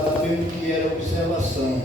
sabendo que era observação.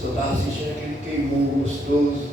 Só estava sentindo aquele queimou gostoso.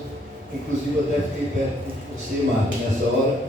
Inclusive eu até fiquei perto de você, Marta, nessa hora,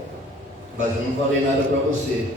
mas eu não falei nada para você.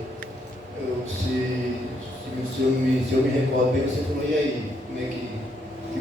Se eu me recordo bem, você falou, e aí, como é que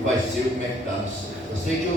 vai ser, como é que está? Eu sei que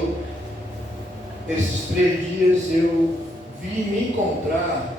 esses 3 dias eu vim me encontrar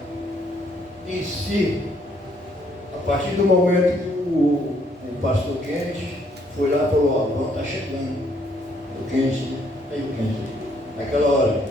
em si, a partir do momento que o pastor Kennedy foi lá e falou, ó, João está chegando. O Kennedy, aí o Kennedy, naquela hora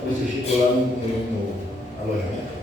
que você chegou lá no alojamento,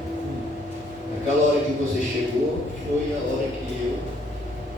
naquela hora que você chegou, foi a hora que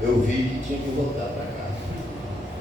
eu vi que tinha que voltar para casa.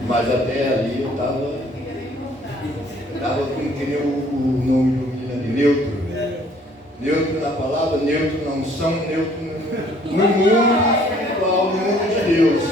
Mas até ali eu estava com que nem o nome do menino ali, neutro. Neutro na palavra, neutro na unção, neutro no mundo espiritual, no mundo de Deus.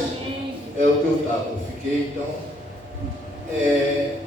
É o que eu estava. Eu fiquei, então, é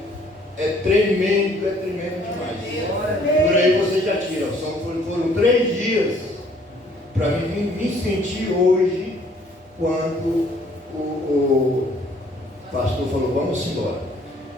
tremendo demais. Por aí você já tira. Foram 3 dias para mim me sentir hoje, quando o pastor falou, vamos embora.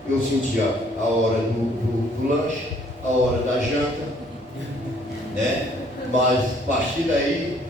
Eu senti a hora do lanche, a hora da janta, né? Mas a partir daí,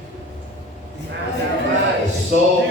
só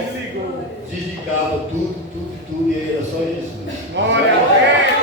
desligava tudo, e era só Jesus. Glória a Deus!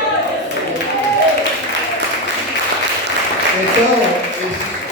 Então,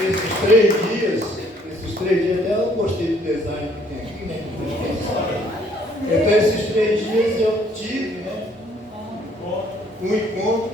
esses 3 dias, até eu gostei do design que tem aqui, né? Então, esses 3 dias eu tive, né, um encontro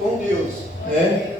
com Deus, né?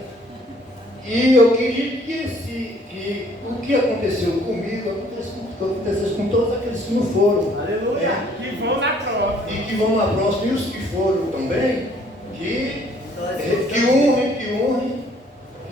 E eu queria que o que aconteceu comigo acontecesse com todos aqueles que não foram. Aleluia! Né? Que vão na próxima. E que vão na próxima. E os que foram também, que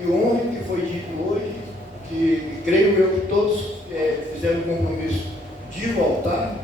honrem, que foi dito hoje, que creio eu que todos fizeram o compromisso de voltar,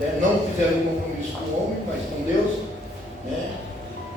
né? Não fizeram o compromisso com o homem, mas com Deus, né?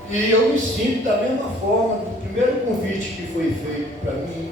E eu me sinto da mesma forma, do primeiro convite que foi feito para mim,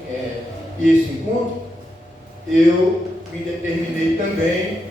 esse encontro, eu me determinei também,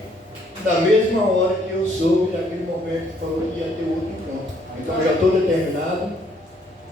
da mesma hora que eu soube, naquele momento que falou que ia ter outro encontro. Então eu já estou determinado,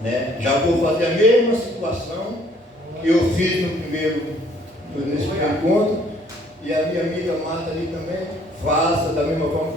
né? Já vou fazer a mesma situação que eu fiz nesse primeiro encontro, e a minha amiga Marta ali também, faça da mesma forma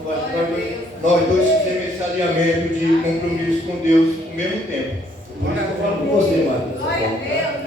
que nós dois fizemos esse alinhamento de compromisso com Deus ao mesmo tempo. Por isso que eu falo com você, Marta, dessa forma,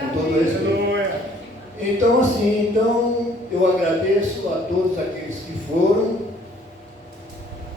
com todo respeito. Então, assim, eu agradeço a todos aqueles que foram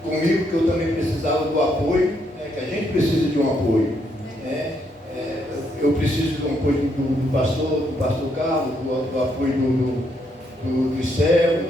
comigo, que eu também precisava do apoio, né, que a gente precisa de um apoio. Né? Eu preciso do apoio do pastor Carlos, do apoio do servo,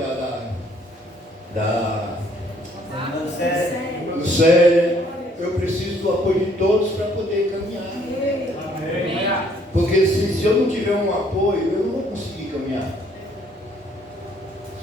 do Célia. Eu preciso do apoio de todos para poder caminhar. Amém. Porque se eu não tiver um apoio, eu não vou conseguir caminhar.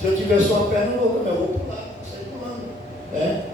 Se eu tiver só uma perna, eu vou pular, vou sair pulando. Né?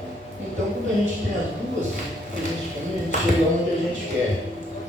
Então, quando a gente tem as duas, a gente chega onde a gente quer.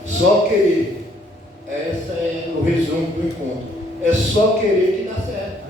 Só querer. Esse é o resumo do encontro. É só querer que dá certo.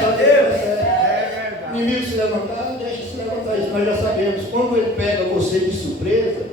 Só querer que dá certo. O inimigo se levantar, deixa se levantar. Isso nós já sabemos. Quando ele pega você de surpresa,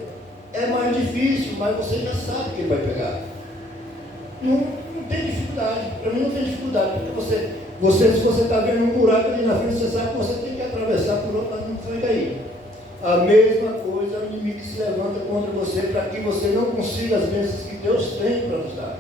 é mais difícil, mas você já sabe que ele vai pegar. Não tem dificuldade. Para mim não tem dificuldade. Porque se você está vendo um buraco ali na frente, você sabe que você tem que atravessar por outro lado, não foi daí. A mesma coisa, o inimigo se levanta contra você para que você não consiga as bênçãos que Deus tem para nos dar.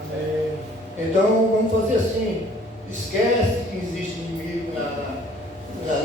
Amém. Então vamos fazer assim, esquece que existe inimigo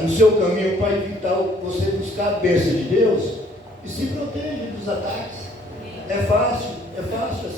no seu caminho para evitar você buscar a bênção de Deus e se proteja dos ataques. É fácil, é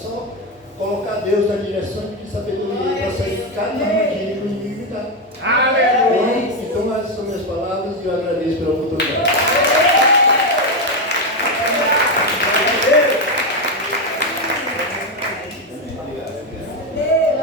só colocar Deus na direção de sabedoria para sair de cada armadilha que o inimigo me dá. Aleluia! Então essas são minhas palavras e eu agradeço pela oportunidade.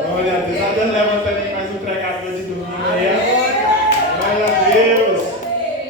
Glória a Deus. Está Deus levantando aí mais um pregador de domingo aí. Glória a Deus.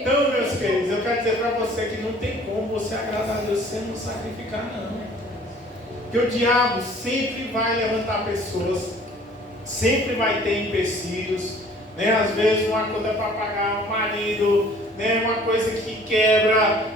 Então, meus queridos, eu quero dizer para você que não tem como você agradar a Deus sem não sacrificar, não. Porque o diabo sempre vai levantar pessoas, sempre vai ter empecilhos, né? Às vezes uma conta para pagar, o marido, né? Uma coisa que quebra,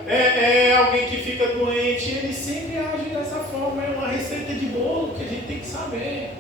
alguém que fica doente, ele sempre age dessa forma, é uma receita de bolo que a gente tem que saber.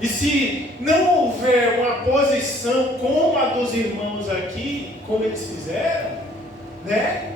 E se não houver uma posição como a dos irmãos aqui, como eles fizeram, né?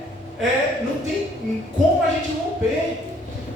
Não tem como a gente romper.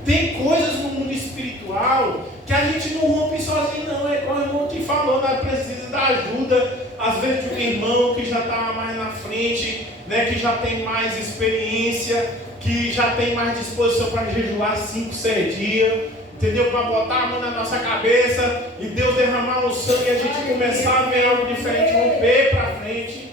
Tem coisas no mundo espiritual que a gente não rompe sozinho, não. É como o irmão te falou, nós precisamos da ajuda, às vezes, de um irmão que já está mais na frente, né? Que já tem mais experiência, que já tem mais disposição para jejuar 5, 6 dias, entendeu? Para botar a mão na nossa cabeça e Deus derramar o sangue e a gente começar a ver algo diferente, romper para frente.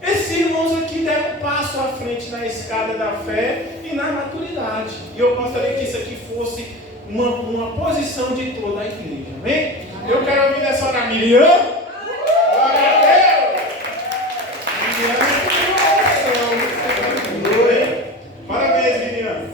Esses irmãos aqui deram um passo à frente na escada da fé e na maturidade. E eu gostaria que isso aqui fosse uma posição de toda a igreja. Amém? Eu quero ouvir nessa hora Miriam. Glória a Deus! Miriam, parabéns, Miriam.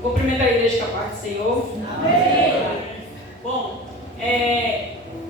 Cumprimentar a igreja com a paz do Senhor. Amém. Bom,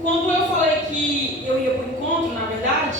quando eu falei que eu ia para o encontro, na verdade,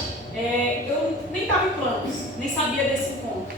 eu nem estava em planos, nem sabia desse encontro.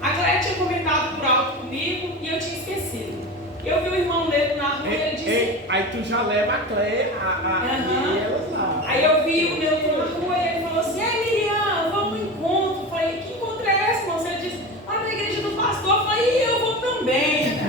A Cléia tinha comentado por alto comigo e eu tinha esquecido. Eu vi o irmão dele na rua e ele disse... Aí tu já leva a Cléia, elas lá. Aí eu vi o Nilton na rua e ele falou assim: Miriam, vamos no encontro. Eu falei: que encontro é esse, irmão? Ele disse: vai na igreja do pastor. Eu falei: eu vou também.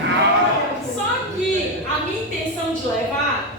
Só que a minha intenção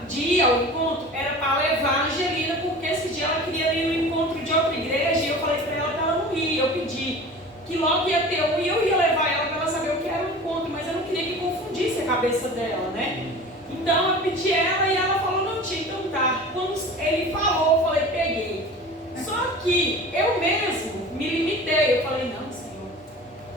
de ir ao encontro era para levar a Angelina, porque esse dia ela queria ir no encontro de outra igreja e eu falei para ela que ela não ia. Eu pedi que logo ia ter um e eu ia levar ela para ela saber o que era o encontro, mas eu não queria que confundisse a cabeça dela, né? Então eu pedi ela e ela falou: não, tia, então tá. Quando ele falou, eu falei: peguei. Só que eu mesmo me limitei. Eu falei: não, Senhor,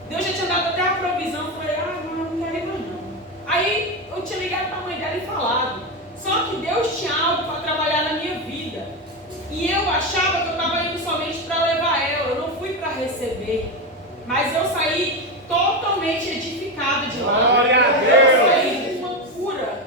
Deus já tinha dado até a provisão. Eu falei: não quero ir mais não. Aí eu tinha ligado para a mãe dela e falado. Só que Deus tinha algo para trabalhar na minha vida. E eu achava que eu estava indo somente para levar ela. Eu não fui para receber. Mas eu saí totalmente edificada de lá. Glória a Deus! Eu saí com uma cura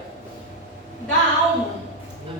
da alma.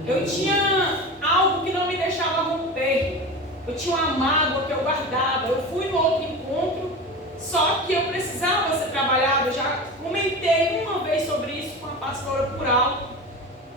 Eu tinha algo que não me deixava romper. Eu tinha uma mágoa que eu guardava. Eu fui no outro encontro, só que eu precisava ser trabalhado. Eu já comentei uma vez sobre isso com a pastora por alto.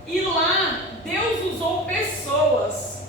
E lá, Deus usou pessoas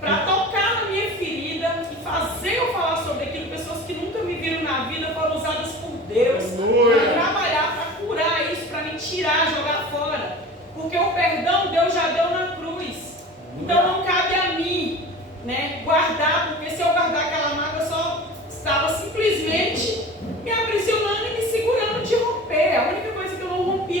para tocar na minha ferida e fazer eu falar sobre aquilo. Pessoas que nunca me viram na vida foram usadas por Deus para trabalhar, para curar isso, para me tirar, jogar fora. Porque o perdão Deus já deu na cruz. Então não cabe a mim, né, guardar, porque se eu guardar aquela mágoa, eu só estava simplesmente me aprisionando e me segurando de romper. A única coisa que eu não rompi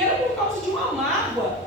era por causa de uma mágoa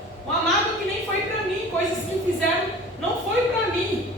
que nem foi para mim, coisas que fizeram não foi para mim,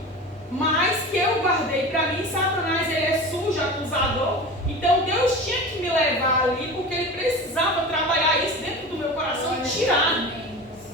mas que eu guardei para mim. Satanás, ele é sujo, acusador. Então Deus tinha que me levar ali, porque ele precisava trabalhar isso dentro do meu coração e tirar.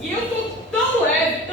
E eu estou tão leve,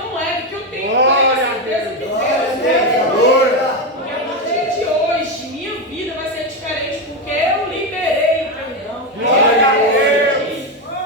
que eu tenho certeza que Deus e a partir de hoje, minha vida vai ser diferente, porque eu liberei o perdão.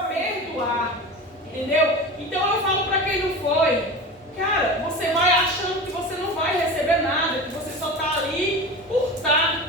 Perdoar. Entendeu? Então eu falo para quem não foi: cara, você vai achando que você não vai receber nada, que você só está ali por estar.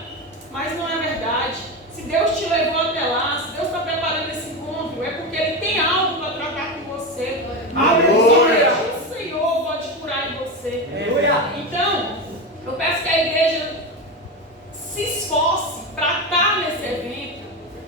Mas não é verdade. Se Deus te levou até lá, se Deus está preparando esse encontro, é porque Ele tem algo para tratar com você. Aleluia! O Senhor pode curar em você. Então, eu peço que a igreja se esforce para estar nesse evento,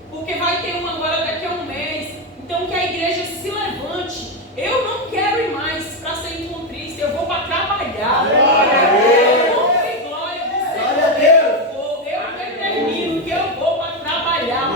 porque vai ter uma agora daqui a um mês. Então, que a igreja se levante. Eu não quero ir mais para ser encontrista, eu vou para trabalhar. Glória a Deus! Glória a Deus! Eu determino que eu vou para trabalhar.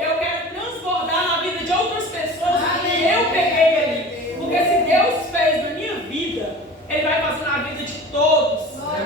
Eu quero transbordar na vida de outras pessoas que eu peguei ali. Porque se Deus fez na minha vida, Ele vai fazer na vida de todos.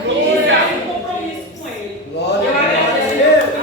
E isso é um compromisso com Ele. Glória Eu a agradeço. Deus!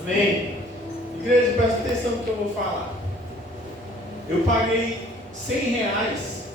Amém. Igreja, presta atenção no que eu vou falar. Eu paguei R$100.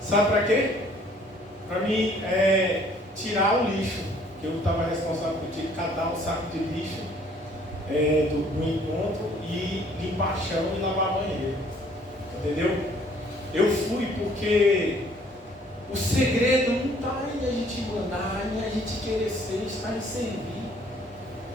Sabe para quê? Para mim tirar o lixo. Que eu estava responsável por catar um saco de lixo. do encontro e limpar chão e lavar banheiro. Entendeu? Eu fui porque o segredo não está em a gente mandar, em a gente querer ser, está em servir.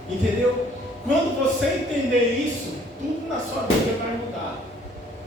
Entendeu? Quando você entender isso, tudo na sua vida vai mudar.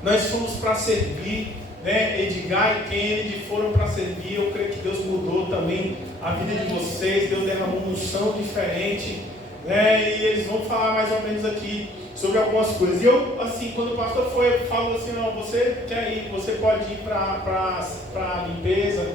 Nós fomos para servir, né? Edgar e Kennedy foram para servir. Eu creio que Deus mudou também a vida de vocês. Deus derramou uma unção diferente, né? E eles vão falar mais ou menos aqui sobre algumas coisas. E eu, assim, quando o pastor falou assim, não, você quer ir, você pode ir para limpeza,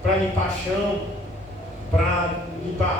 para limpar chão, para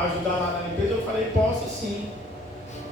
ajudar lá na limpeza. Eu falei, posso sim.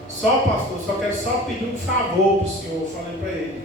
Só, pastor, só quero só pedir um favor para o senhor. Eu falei para ele,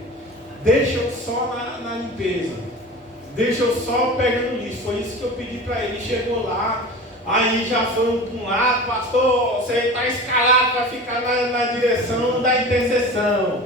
deixa eu só na limpeza, deixa eu só pegando lixo. Foi isso que eu pedi para ele. Chegou lá, aí já foi para um lado, pastor, você está escalado para ficar na direção da intercessão.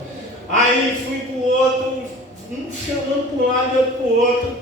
Aí fui para o outro, um chamando para um lado e outro para o outro.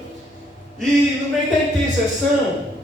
E no meio da intercessão,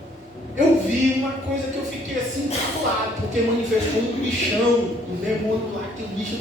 eu vi uma coisa que eu fiquei assim encabulado, porque manifestou um bichão, um demônio lá, que o bicho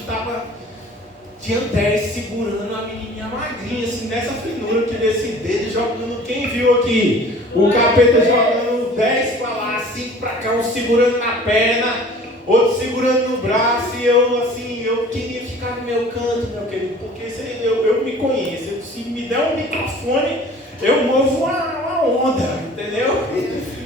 tinha 10 segurando a menininha magrinha, assim, dessa finura aqui desse dedo, jogando, quem viu aqui? O capeta jogando 10 para lá, 5 para cá, um segurando na perna, outro segurando no braço, e eu assim, eu queria ficar no meu canto, meu querido, porque eu me conheço, se me der um microfone, eu movo uma onda, entendeu?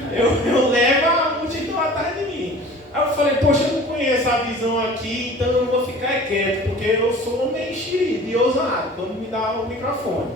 Eu levo a multidão atrás de mim. Aí eu falei, poxa, eu não conheço a visão aqui, então eu vou ficar quieto, porque eu sou meio enxerido e ousado quando me dá o microfone.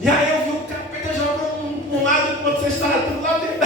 E aí eu vi o capeta jogando um lado e o outro, vocês estavam tudo lá dentro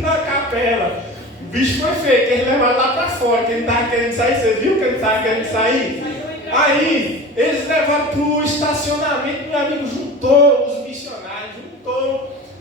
da capela. O bicho foi feio, que eles levaram lá pra fora, que ele estava querendo sair, você viu que ele estava querendo sair? Aí eles levaram pro estacionamento, meu amigo juntou os missionários,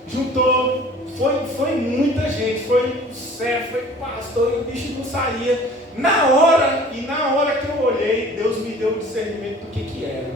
juntou. Foi muita gente, foi o servo, foi o pastor, e o bicho não saía. Na hora que eu olhei, Deus me deu o discernimento do que era.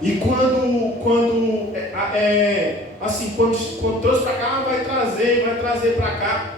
E quando trouxe para cá, vai trazer para cá.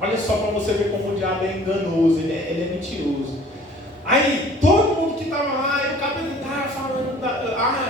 Olha só para você ver como o diabo é enganoso, ele é mentiroso. Aí todo mundo que estava lá, o cabelo estava falando,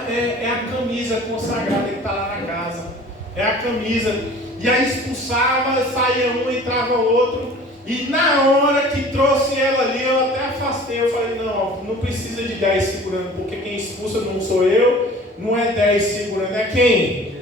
é a camisa consagrada que está lá na casa. É a camisa. E aí expulsava, saía um, entrava outro. E na hora que trouxe ela ali, eu até afastei. Eu falei, não precisa de 10 segurando, porque quem expulsa não sou eu, não é 10 segurando, é quem?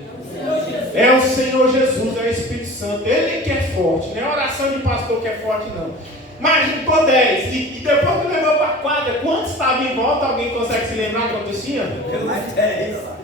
É o Senhor Jesus, é o Espírito Santo. Ele que é forte, não é a oração de pastor que é forte, não. Mas juntou 10. E depois que levou para a quadra, quantos estavam em volta? Alguém consegue se lembrar o que acontecia?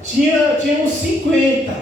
Tinha uns 50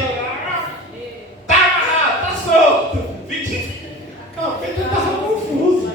lá. Tá amarrado, tá solto. O capeta estava confuso.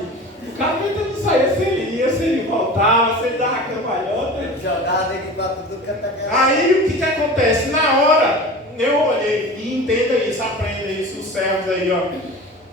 O capeta não saía se ele ia, se ele voltava, se ele dava cambalhota. Jogada aqui para tudo cantar. Aí o que acontece? Na hora, eu olhei, e entenda isso, aprenda isso, os servos aí, ó.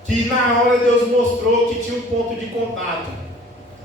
Que na hora Deus mostrou que tinha um ponto de contato,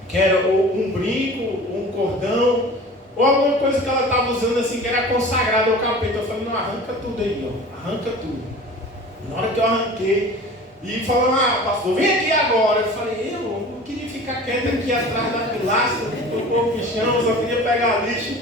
que era um brinco, um cordão, ou alguma coisa que ela estava usando assim, que era consagrada ao capeta. Eu falei, não, arranca tudo aí, ó, arranca tudo. Na hora que eu arranquei, e falou, pastor, vem aqui agora. Eu falei, eu não queria ficar quieto aqui atrás da pilastra, tocou o bichão, só queria pegar lixo.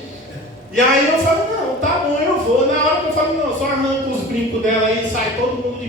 E aí eu falei, não, tá bom, eu vou. Na hora que eu falei, não, só arranca os brincos dela aí e sai todo mundo de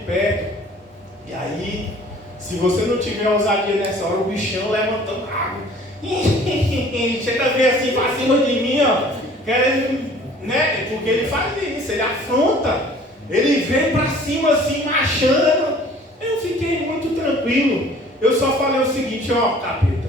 perto. E aí, se você não tiver ousadia nessa hora, o bichão levantando água. Chega a ver assim pra cima de mim, ó. Querendo, né? Porque ele faz isso, ele afronta. Ele vem pra cima assim, marchando. Eu fiquei muito tranquilo. Eu só falei o seguinte, ó, capeta,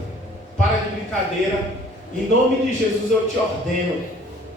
para de brincadeira. Em nome de Jesus eu te ordeno,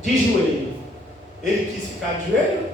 de joelho. Ele quis ficar de joelho?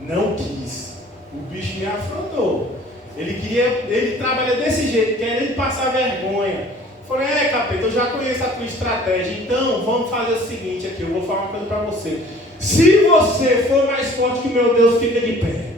Não quis. O bicho me afrontou. Ele trabalha desse jeito, querendo passar vergonha. Falei, capeta, eu já conheço a tua estratégia, então vamos fazer o seguinte aqui, eu vou falar uma coisa para você. Se você for mais forte que meu Deus, fica de pé.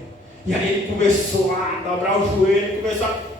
E aí ele começou a dobrar o joelho,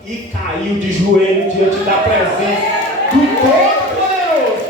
e caiu de joelho diante da presença do Todo-Poderoso.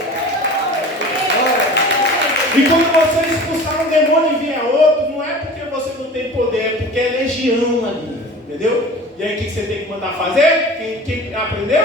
E quando você expulsar um demônio e vier outro, não é porque você não tem poder, é porque é legião ali, entendeu? E aí o que você tem que mandar fazer? Quem aprendeu?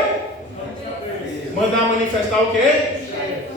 Mandar manifestar o quê?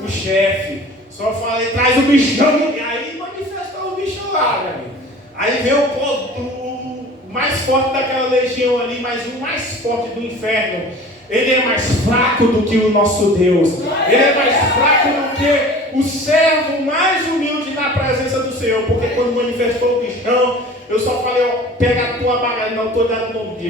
O chefe. Só falei, traz o bichão. E aí manifestar o bichão lá, meu amigo. Aí vem o mais forte daquela legião ali, mas o mais forte do inferno. Ele é mais fraco do que o nosso Deus. Ele é mais fraco do que o servo mais humilde na presença do Senhor. Porque quando manifestou o bichão, eu só falei, ó, pega a tua bagagem na autoridade do nome de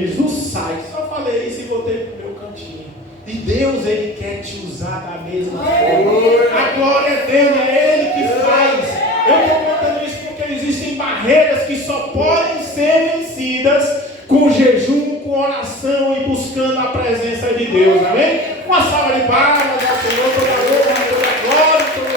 Jesus, sai. Só falei isso e voltei pro meu cantinho. E Deus, Ele quer te usar da mesma forma. A glória é dele, é Ele que faz. Eu estou contando isso porque existem barreiras que só podem ser vencidas com jejum, com oração e buscando a presença de Deus. Amém? Uma salva de palmas ao Senhor, toda a honra, toda a glória, todo o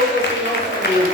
Senhor.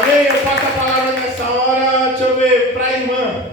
Amém? Eu passo a palavra nessa hora, deixa eu ver, para a irmã.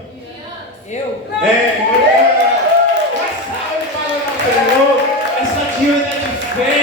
Eu? Uma salva de palmas ao Senhor. Essa Diana é de fé.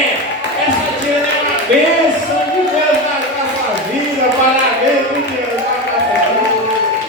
Essa Diana é uma bênção de Deus na sua vida. Parabéns, Diana.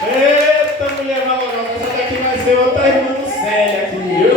Eita, mulher valorosa. Essa daqui vai ser outra irmã séria aqui, viu?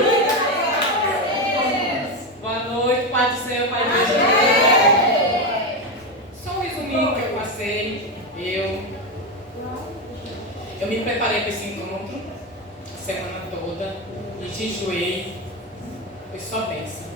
Boa noite, Pai do Senhor, Pai de Deus. Só um resuminho que eu passei. Eu me preparei para esse encontro a semana toda e jejuei. Foi só bênção,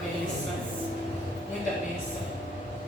bênção, muita bênção.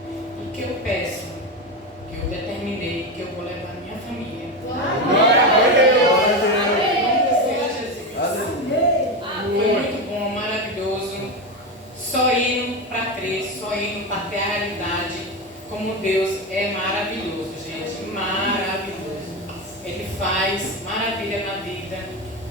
E o que eu peço, que eu determinei, que eu vou levar a minha família. Foi muito bom, maravilhoso. Só indo para crer, só indo para ter a realidade. Como Deus é maravilhoso, gente, maravilhoso. Ele faz maravilha na vida,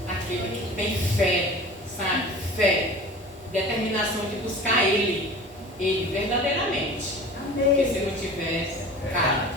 aquele que tem fé, sabe? Fé, determinação de buscar Ele verdadeiramente. Porque se não tiver, cai.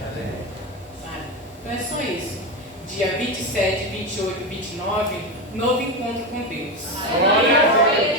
Sabe? Então é só isso. Dia 27, 28, 29, novo encontro com Deus.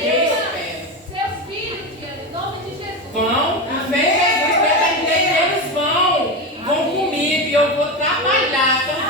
Eu espero. Seus filhos, em nome de Jesus. Vão, vem Jesus, determinei que eles vão comigo e eu vou trabalhar também.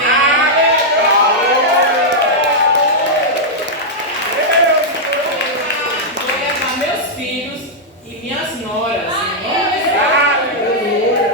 Vou levar meus filhos e minhas noras.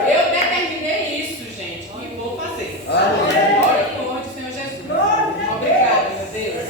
Eu determinei isso, gente, e vou fazer. Glória ao nome do Senhor Jesus. Obrigada, meu Deus.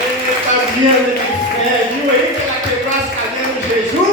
Eita, Diana de fé, viu aí que ela quebrou as cadeias no jejum?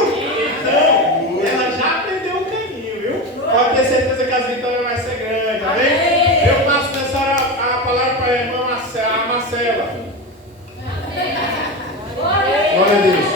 Então, ela já aprendeu o caminho, viu? Pode ter certeza que as vitórias vai ser grandes, amém? Eu passo nessa hora a palavra para a irmã Marcela. Glória a Deus.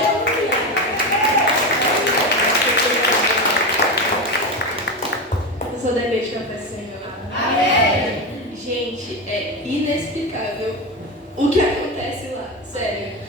Eu sou dependente da fé do Senhor. Amém. Gente, é inexplicável o que acontece lá. Sério.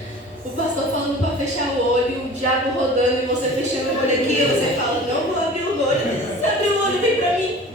O pastor falando para fechar o olho, o diabo rodando e você fechando o olho aqui, e você fala, não vou abrir o olho. Você abriu o olho, vem pra mim.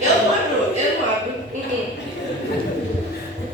Eu não abro.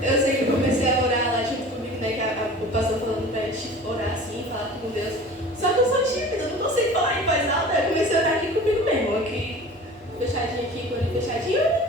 Eu sei que eu comecei a orar lá junto comigo, né? Que o pastor falando pra gente orar assim, falar com Deus. Só que eu sou tímida, eu não consigo falar em voz alta. Eu comecei a orar aqui comigo mesmo, aqui, fechadinho aqui, com o olho fechadinho, eu.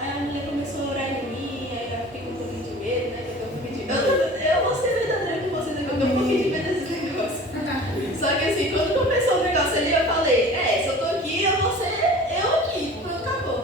Aí a mulher começou a orar em mim, aí eu fiquei com um pouquinho de medo, né? Que eu tô um pouquinho de medo. Eu vou ser verdadeira com vocês, eu tô um pouquinho de medo desse negócio. Só que assim, quando começou o negócio ali, eu falei, se eu tô aqui, eu vou ser eu aqui. Pronto, acabou.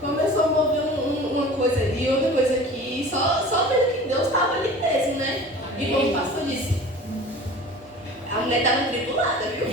Começou a mover uma coisa ali, outra coisa aqui, só vendo que Deus estava ali mesmo, né? E como o pastor disse, a mulher estava tribulada, viu?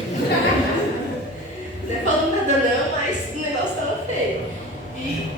Não é falando nada não, mas o negócio estava feio. E,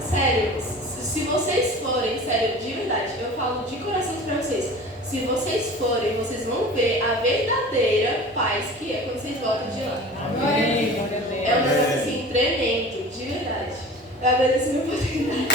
sério, se vocês forem, sério, de verdade, eu falo de coração pra vocês, se vocês forem, vocês vão ver a verdadeira paz que é quando vocês voltam de lá. Amém. É um negócio assim, tremendo, de verdade. Eu agradeço a minha oportunidade.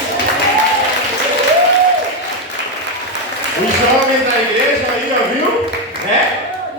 Os jovens da igreja aí, ó, viu?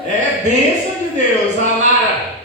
É bênção de Deus, a Lara.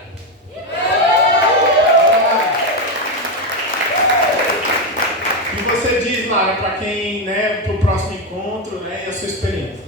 O que você diz, Lara, para quem, né, pro próximo encontro, né, e a sua experiência?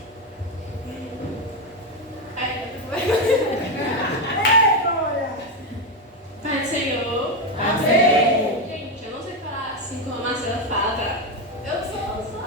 Pai do Senhor. Amém. Gente, eu não sei falar assim como a Marcela fala, tá? Eu sou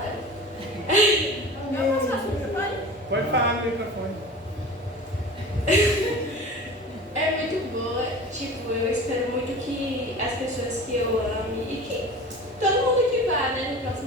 eu.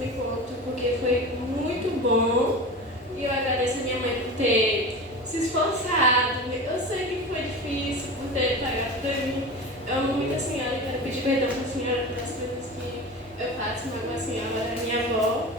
próximo encontro, porque foi muito bom. E eu agradeço a minha mãe por ter se esforçado. Eu sei que foi difícil por ter pagado pra mim. Eu amo muito a senhora e quero pedir perdão pra senhora pelas coisas que eu faço com a senhora, a minha avó.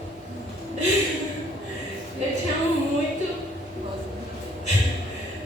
Eu te amo muito.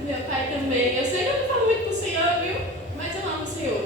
Meu pai também. Eu sei que eu não falo muito pro senhor, viu? Mas eu amo o senhor.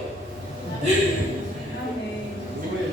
Amém.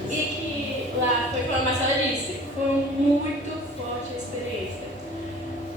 E que lá foi como a Marcela disse, foi muito forte a experiência.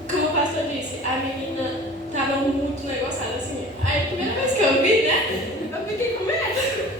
Como o pastor disse, a menina estava muito negociada assim. Aí a primeira vez que eu vi, né? Eu fiquei com medo.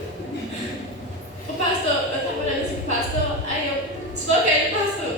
O pastor, eu estava olhando assim pro pastor, aí eu desfoquei o pastor.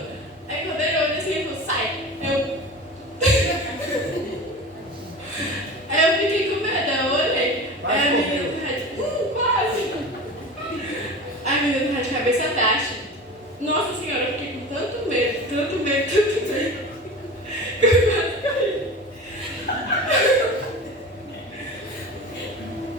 Aí quando ele olhou assim, ele falou, sai. Aí eu fiquei com medo, eu olhei. Aí a menina quase. A menina estava de cabeça baixa. Nossa senhora, eu fiquei com tanto medo, tanto medo, tanto medo. Que eu quase caí.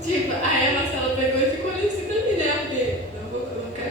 Tipo, aí a Marcela pegou e ficou ali assim pra mim, né? Eu falei, não vou ficar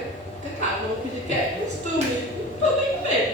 calma, vou pedir que é costume. Não tô nem com medo.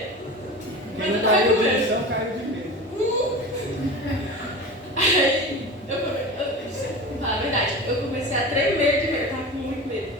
Mas eu tava com medo. Aí, fala a verdade, eu comecei a tremer de medo, eu tava com muito medo.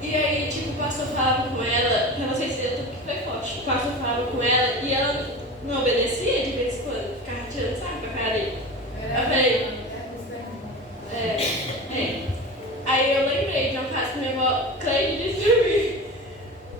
E aí, tipo, o pastor falava com ela, pra vocês verem tudo que foi forte. O pastor falava com ela e ela não obedecia de vez em quando, ficava tirando saco pra cara dele. Eu falei, Aí eu lembrei de um caso que minha avó Cleide disse pra mim,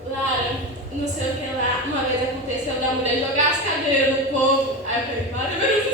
Lara, não sei o que lá, uma vez aconteceu da mulher jogar as cadeiras no povo. Aí eu falei, maravilhoso.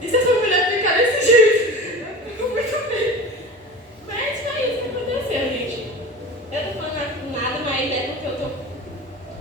E se essa mulher ficar desse jeito? Eu fico muito medo. Mas foi isso que aconteceu, gente. Eu tô falando nada, mas é porque eu tô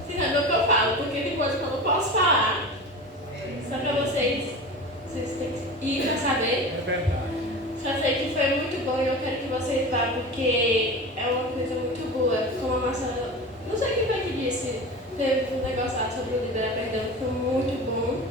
ensinando o que eu falo. Porque tem coisa que eu não posso falar. Só pra vocês têm que ir pra saber. É verdade. Só sei que foi muito bom e eu quero que vocês vá, porque é uma coisa muito boa. Como a Marcela, não sei quem foi que disse, teve um negócio lá sobre o liberar perdão, foi muito bom.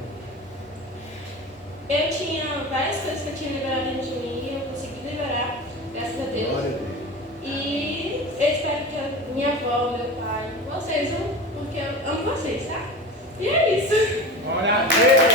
Eu tinha várias coisas que eu tinha liberado dentro de mim e eu consegui liberar, graças a Deus. E eu espero que a minha avó, meu pai, vocês vão, porque eu amo vocês, tá? E é isso. Glória a Deus.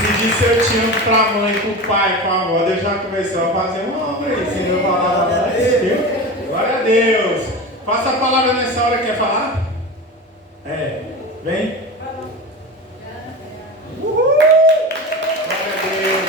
Se disse eu te amo pra mãe, pro pai, pra avó, Deus já começou a fazer um homem aí, sem eu falar nada, viu? Glória a Deus. Passa a palavra nessa hora, quer falar? Vem. Uhul! Glória a Deus.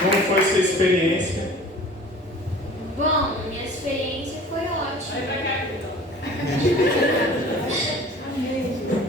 Como foi sua experiência? Bom, minha experiência foi ótima.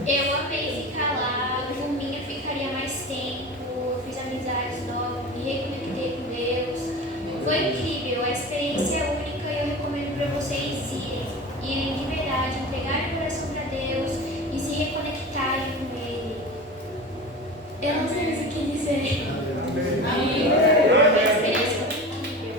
Eu amei ficar lá, por mim eu ficaria mais tempo, eu fiz amizades novas, me reconectei com Deus. Foi incrível, a experiência é única e eu recomendo para vocês irem de verdade, entregarem o coração para Deus e se reconectarem com Ele. Eu não sei mais o que dizer. Amém. A experiência foi incrível.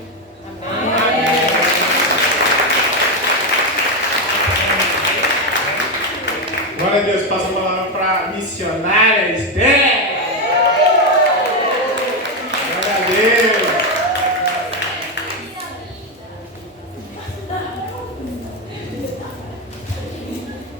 Glória a Deus, passa a palavra para a missionária Esther. Glória a Deus.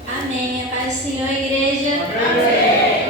Amém. A paz do Senhor, igreja. Amém.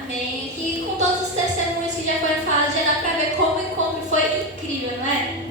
Amém. Aqui com todos os testemunhos que já foram falados, já dá para ver como o encontro foi incrível, não é?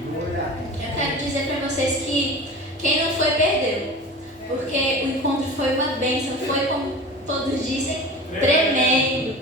Eu quero dizer para vocês que quem não foi, perdeu. Porque o encontro foi uma bênção, foi, como todos dizem, tremendo.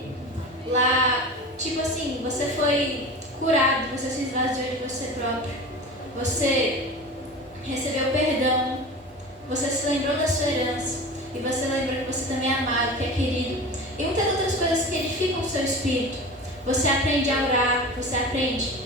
Lá, tipo assim, você foi curado, você se esvaziou de você próprio. Você recebeu perdão, você se lembrou da sua herança. E você lembrou que você também é amado, que é querido. E muitas outras coisas que edificam o seu espírito. Você aprende a orar, você aprende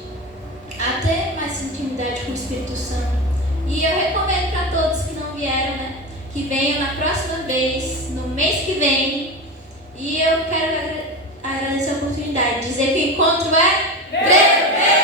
a ter mais intimidade com o Espírito Santo. E eu recomendo para todos que não vieram, né? Que venham na próxima vez, no mês que vem. E eu quero agradecer a oportunidade, dizer que o encontro é tremendo!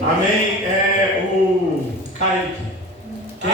Amém. É o Kaique. Quem?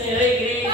Senhor, igreja.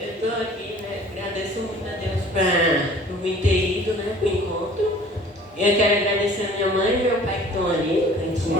Eu estou aqui, né? Agradeço muito a Deus por me ter ido, né? Para o encontro. Eu quero agradecer a minha mãe e meu pai que estão ali no cantinho.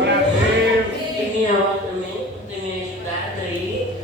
E minha avó também, por ter me ajudado aí.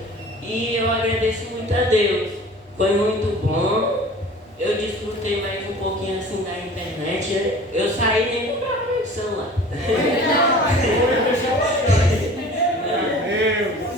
E eu agradeço muito a Deus. Foi muito bom. Eu desfrutei mais um pouquinho assim da internet. Né? Eu saí nem comprava meu celular.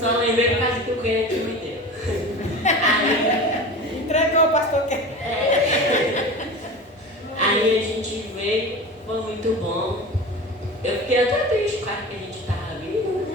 Só lembrei por causa que o cliente me deu. Aí, Entregou o pastor que aí a gente veio, foi muito bom. Eu fiquei até triste com a que a gente estava vindo.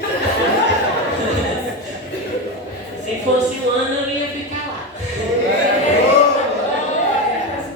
Se fosse um ano, eu ia ficar lá.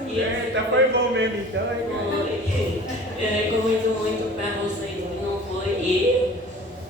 Eita, foi bom mesmo então, hein? Eu recomendo muito para vocês que não foi ir.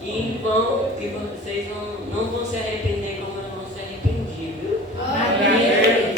E vocês não vão se arrepender como eu não se arrependi, viu? Amém.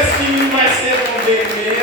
Esse menino vai ser bom bebê.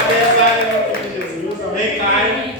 Abençoado em nome de Jesus. Amém, Caio?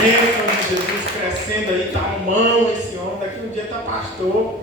Bênção de Jesus crescendo aí, tá mão esse homem. Daqui um dia tá pastor.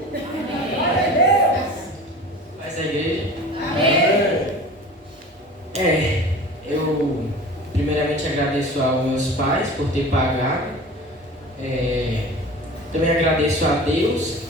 Faz a igreja. Eu primeiramente agradeço aos meus pais por ter pagado. Também agradeço a Deus.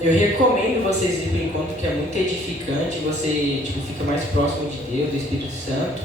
Eu recomendo vocês irem para o encontro, que é muito edificante. Você fica mais próximo de Deus, do Espírito Santo.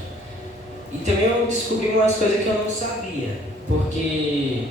E também eu descobri umas coisas que eu não sabia, porque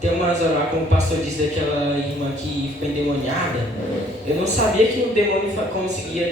tem umas horas lá, como o pastor disse, daquela irmã que ficou endemoniada. Eu não sabia que o demônio conseguia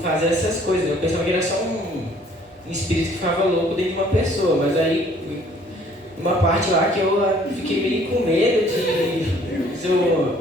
fazer essas coisas. Eu pensava que era só um espírito que ficava louco dentro de uma pessoa, mas aí uma parte lá que eu fiquei meio com medo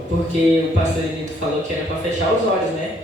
porque o pastor Benito falou que era para fechar os olhos, né?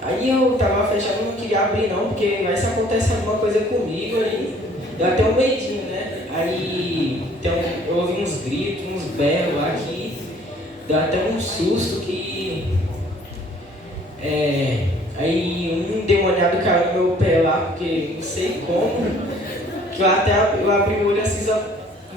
Aí eu tava fechando, não queria abrir não, porque vai se acontecer alguma coisa comigo, aí deu até um medinho, né? Aí eu ouvi uns gritos, uns berros lá que deu até um susto que... Aí um endemoniado caiu no meu pé lá, porque não sei como, que eu abri o olho assim, só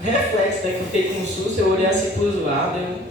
reflexo, né? Que eu fiquei com um susto, eu olhei assim pros lados, eu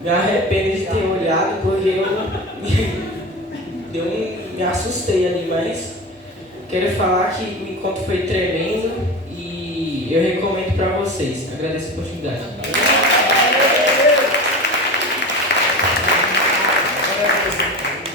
me arrependo de ter olhado, porque eu me assustei ali, mas quero falar que o encontro foi tremendo e eu recomendo para vocês. Agradeço a oportunidade.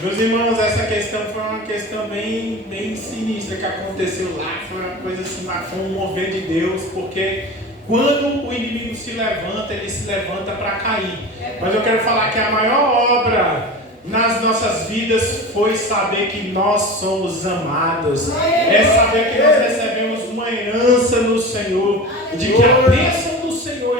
Meus irmãos, essa questão foi uma questão bem sinistra que aconteceu lá. Foi uma coisa assim, foi um mover de Deus, porque quando o inimigo se levanta, ele se levanta para cair. Mas eu quero falar que a maior obra nas nossas vidas foi saber que nós somos amados. É saber que nós recebemos uma herança no Senhor, de que a bênção do Senhor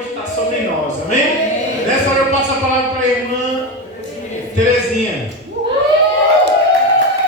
está sobre nós. Amém? Nessa hora eu passo a palavra para a irmã Terezinha.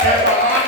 Quer falar?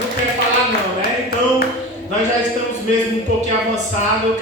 Não quer falar não, né? Então, nós já estamos mesmo um pouquinho avançados.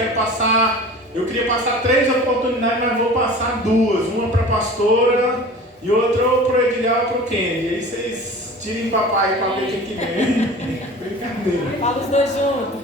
Eu queria passar 3 oportunidades, mas vou passar 2. Uma para a pastora e outra para o Edgar ou para o Kenny. E aí vocês tirem papai para ver quem que vem. Brincadeira. Fala os dois juntos.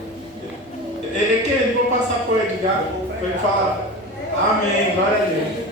Kenny, vou passar para o Edgar para ele falar. Amém, glória a Deus.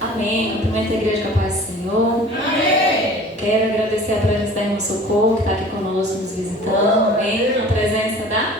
Amém. Cumprimento a igreja com a paz do Senhor. Amém. Quero agradecer a presença da irmã Socorro, que está aqui conosco nos visitando. Amém. A presença da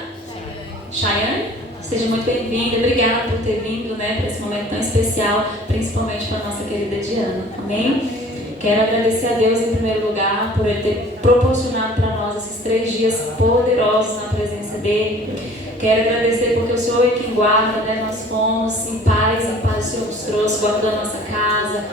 Chayane. Seja muito bem-vinda. Obrigada por ter vindo, para esse momento tão especial, principalmente para a nossa querida Diana. Amém. Quero agradecer a Deus em primeiro lugar por Ele ter proporcionado para nós esses 3 dias poderosos na presença dEle. Quero agradecer porque o Senhor é quem guarda, nós fomos em paz o Senhor nos trouxe, guardou a nossa casa,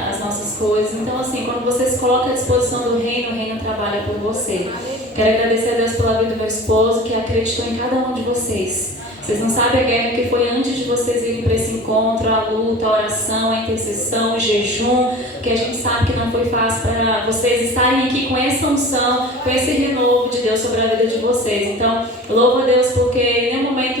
as nossas coisas. Então, assim, quando você se coloca à disposição do reino, o reino trabalha por você. Quero agradecer a Deus pela vida do meu esposo, que acreditou em cada um de vocês. Vocês não sabem a guerra que foi antes de vocês irem para esse encontro, a luta, a oração, a intercessão, o jejum, que a gente sabe que não foi fácil para vocês estarem aqui com essa unção, com esse renovo de Deus sobre a vida de vocês. Então, louvo a Deus porque em nenhum momento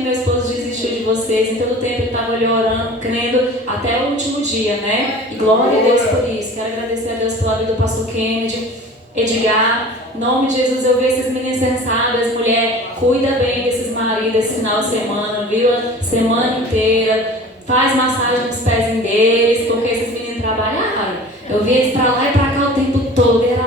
meu esposo desistiu de vocês, em todo o tempo ele estava ali orando, crendo, até o último dia, né? E glória a Deus por isso. Quero agradecer a Deus pela vida do pastor Kennedy, Edgar. Em nome de Jesus, eu vi esses meninos sensados, mulher, cuida bem desses maridos esse final de semana, viu? Semana inteira, faz massagem nos pezinhos deles, porque esses meninos trabalharam. Eu vi eles pra lá e pra cá o tempo todo, ele era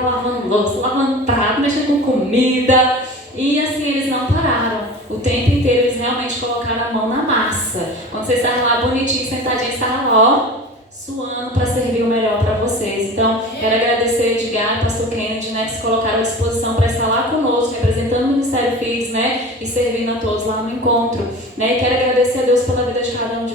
lavando louça, lavando prato, mexendo com comida, e assim eles não pararam. O tempo inteiro eles realmente colocaram a mão na massa. Quando vocês estavam lá bonitinhos, sentadinhos, estavam lá, ó, suando para servir o melhor para vocês. Então, quero agradecer Edgar e pastor Kennedy, né, que se colocaram à disposição para estar lá conosco, representando o Ministério Filhos, né, e servindo a todos lá no encontro, né, e quero agradecer a Deus pela vida de cada um de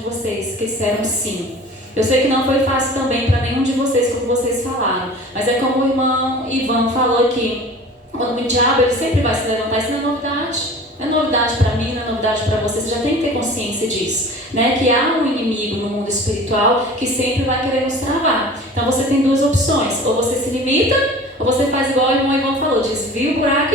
vocês, que disseram sim. Eu sei que não foi fácil também para nenhum de vocês, como vocês falaram, mas é como o irmão Ivan falou aqui, quando o diabo ele sempre vai se levantar, isso não é novidade. Não é novidade para mim, não é novidade para você, você já tem que ter consciência disso, né? Que há um inimigo no mundo espiritual que sempre vai querer nos travar. Então você tem duas opções, ou você se limita, ou você faz igual o irmão Ivan falou, desvia o buraco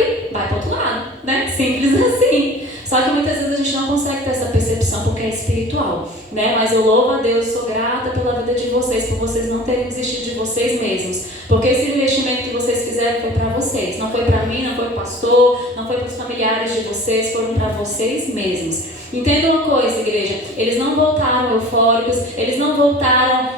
e vai para o outro lado, né? Simples assim. Só que muitas vezes a gente não consegue ter essa percepção porque é espiritual, né? Mas eu louvo a Deus, sou grata pela vida de vocês, por vocês não terem desistido de vocês mesmos. Porque esse investimento que vocês fizeram foi para vocês. Não foi para mim, não foi para o pastor, não foi para os familiares de vocês, foram para vocês mesmos. Entenda uma coisa, igreja, eles não voltaram eufóricos, eles não voltaram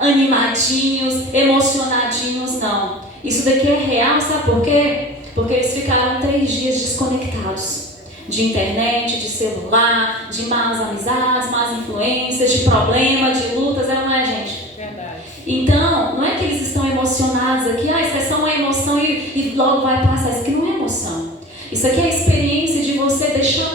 animadinhos, emocionadinhos, não. Isso daqui é real, sabe por quê? Porque eles ficaram 3 dias desconectados. De internet, de celular, de más amizades, más influências, de problemas, de lutas, não é, gente? Verdade. Então, não é que eles estão emocionados aqui, isso é só uma emoção e logo vai passar. Isso aqui não é emoção. Isso aqui é a experiência de você deixar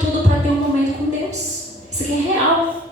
tudo para ter um momento com Deus. Isso aqui é real.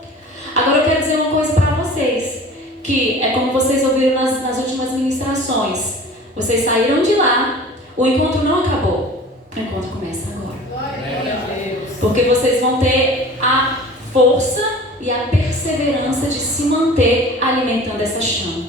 Agora eu quero dizer uma coisa para vocês, que é como vocês ouviram nas últimas ministrações. Vocês saíram de lá, o encontro não acabou, o encontro começa agora. Porque vocês vão ter a força e a perseverança de se manter alimentando essa chama.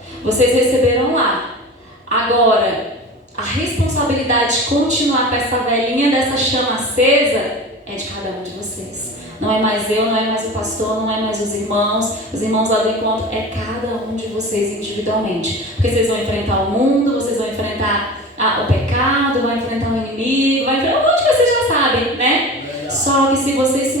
Vocês receberam lá. Agora, a responsabilidade de continuar com essa velhinha dessa chama acesa é de cada um de vocês. Não é mais eu, não é mais o pastor, não é mais os irmãos lá do encontro, é cada um de vocês individualmente. Porque vocês vão enfrentar o mundo, vocês vão enfrentar o pecado, vão enfrentar o inimigo, vão enfrentar um monte que vocês já sabem, né? Só que se vocês se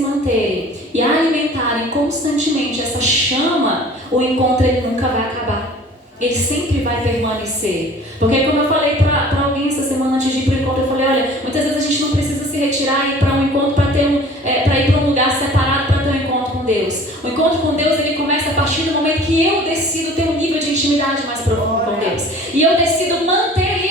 manterem e alimentarem constantemente essa chama, o encontro ele nunca vai acabar. Ele sempre vai permanecer. Porque como eu falei para alguém essa semana antes de ir para o encontro, eu falei, olha, muitas vezes a gente não precisa se retirar e ir para um encontro para ir para um lugar separado para ter um encontro com Deus. O encontro com Deus ele começa a partir do momento que eu decido ter um nível de intimidade mais profundo com Deus. E eu decido manter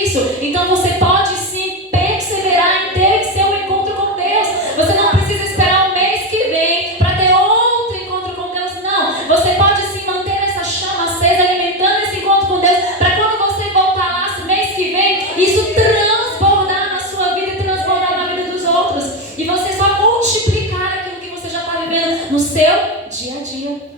isso. Então você pode sim perseverar em ter seu encontro com Deus. Você não precisa esperar o mês que vem para ter outro encontro com Deus, não. Você pode sim manter essa chama acesa, alimentando esse encontro com Deus, para quando você voltar lá no mês que vem, isso transbordar na sua vida e transbordar na vida dos outros. E você só multiplicar aquilo que você já está vivendo no seu dia a dia.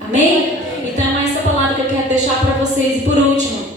Amém? Então é essa palavra que eu quero deixar para vocês. E por último,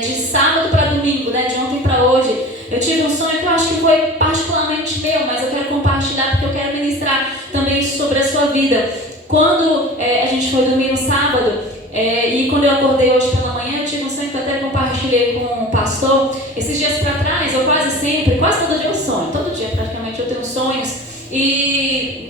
de sábado para domingo, né, de ontem para hoje, eu tive um sonho que eu acho que foi particularmente meu, mas eu quero compartilhar porque eu quero ministrar também sobre a sua vida. Quando a gente foi dormir no sábado, e quando eu acordei hoje pela manhã, eu tive um sonho que eu até compartilhei com o pastor. Esses dias para trás, eu quase todo dia eu sonho, todo dia praticamente eu tenho sonhos. E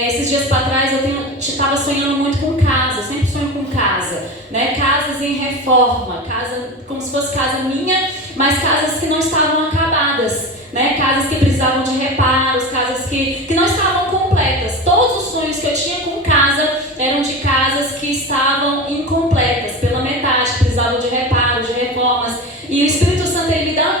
esses dias para trás eu estava sonhando muito com casa, eu sempre sonho com casa, né? Casas em reforma, casa como se fosse casa minha, mas casas que não estavam acabadas, né? Casas que precisavam de reparos, casas que não estavam completas. Todos os sonhos que eu tinha com casa eram de casas que estavam incompletas, pela metade, que precisavam de reparos, de reformas. E o Espírito Santo ele me dá um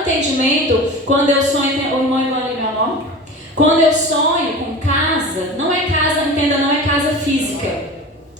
entendimento quando eu sonho, o irmão Ivani, meu nome? Quando eu sonho com casa, não é casa, entenda, não é casa física.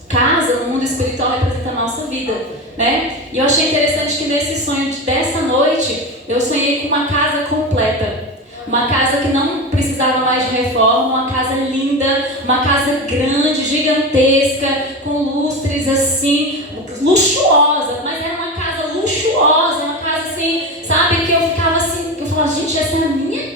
Casa, no mundo espiritual, representa a nossa vida, né? E eu achei interessante que nesse sonho dessa noite, eu sonhei com uma casa completa. Uma casa que não precisava mais de reforma, uma casa linda, uma casa grande, gigantesca, com lustres assim, luxuosa, mas era uma casa luxuosa, uma casa assim, sabe, que eu ficava assim, eu falava, gente, essa é a minha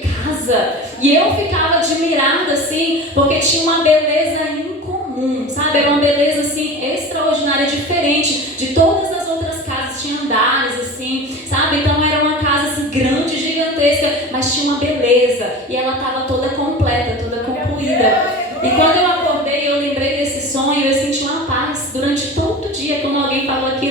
casa. E eu ficava admirada assim, porque tinha uma beleza incomum. sabe, era uma beleza assim extraordinária, diferente de todas as outras casas, tinha andares assim, sabe, então era uma casa assim grande, gigantesca, mas tinha uma beleza e ela estava toda completa, toda concluída. E quando eu acordei, eu lembrei desse sonho, eu senti uma paz durante todo o dia, como alguém falou aqui,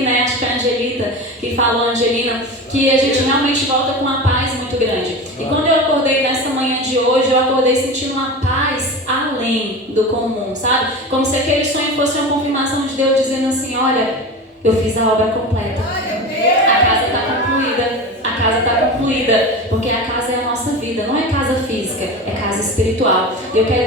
né, acho que a Angelita, que falou, Angelina, que a gente realmente volta com uma paz muito grande. E quando eu acordei nessa manhã de hoje, eu acordei sentindo uma paz além do comum, sabe? Como se aquele sonho fosse uma confirmação de Deus dizendo assim, olha, eu fiz a obra completa. A casa está concluída. A casa está concluída. Porque a casa é a nossa vida. Não é casa física, é casa espiritual. E eu quero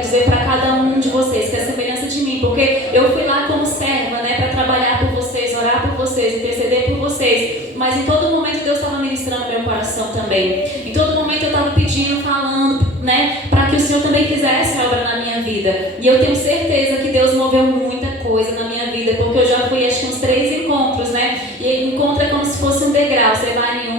dizer para cada um de vocês que é semelhança de mim. Porque eu fui lá como serva, né? Para trabalhar por vocês, orar por vocês, interceder por vocês. Mas em todo momento Deus estava ministrando meu coração também. Em todo momento eu estava pedindo, falando, né? Para que o Senhor também fizesse a obra na minha vida. E eu tenho certeza que Deus moveu muita coisa na minha vida. Porque eu já fui acho que uns 3 encontros, né? E encontro é como se fosse um degrau. Você vai em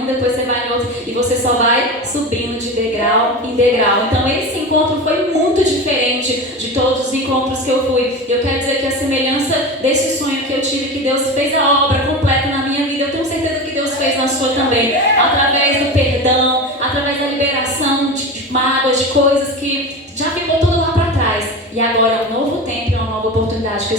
um, depois você vai em outro. E você só vai subindo de degrau em degrau. Então esse encontro foi muito diferente de todos os encontros que eu fui. Eu quero dizer que a semelhança desse sonho que eu tive, que Deus fez a obra completa na minha vida, eu tenho certeza que Deus fez na sua também. Através do perdão, através da liberação de mágoas, de coisas que já ficou tudo lá para trás. E agora é um novo tempo, é uma nova oportunidade que o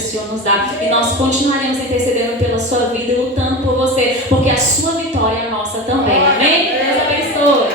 Senhor nos dá. E nós continuaremos intercedendo pela sua vida e lutando por você, porque a sua vitória é a nossa também. Amém? Deus abençoe.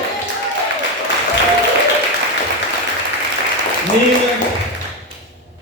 Nina,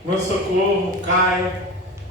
meu socorro, Caio,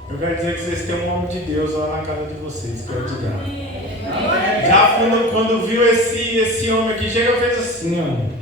eu quero dizer que vocês têm um homem de Deus lá na casa de vocês, que é o Edgar. Já quando viu esse homem aqui, chega e fez assim, ó.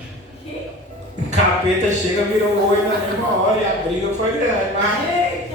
O capeta chega, virou oi na mesma hora e a briga foi grande. Mas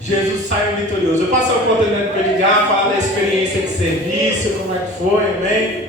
Jesus saiu vitorioso. Eu passo a oportunidade para Edgar, falar da experiência de serviço, como é que foi, amém?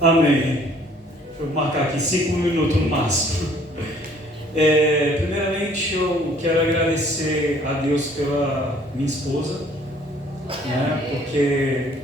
Amém. Deixa eu marcar aqui 5 minutos no máximo. Primeiramente, eu quero agradecer a Deus pela minha esposa, né, porque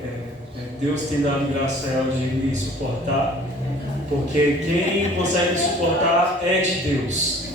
Deus tem dado graça a ela de me suportar, porque quem consegue me suportar é de Deus.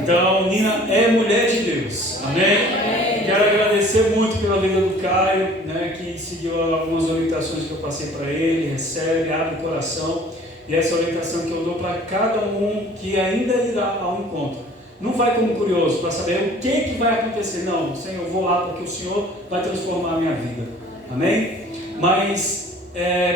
Então, Nina é mulher de Deus, amém? Quero agradecer muito pela vida do Caio, né, que seguiu algumas orientações que eu passei para ele, recebe, abre o coração. E essa orientação que eu dou para cada um que ainda irá ao encontro. Não vai como curioso para saber o que vai acontecer. Não, Senhor, eu vou lá porque o Senhor vai transformar a minha vida. Amém? Mas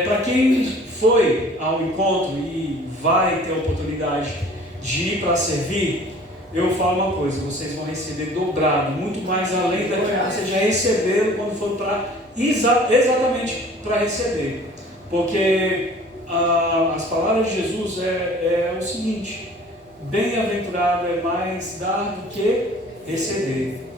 para quem foi ao encontro e vai ter a oportunidade de ir para servir, eu falo uma coisa, vocês vão receber dobrado, muito mais além daquilo que vocês já receberam quando foram para exatamente para receber. Porque as palavras de Jesus é o seguinte: bem-aventurado é mais dar do que receber.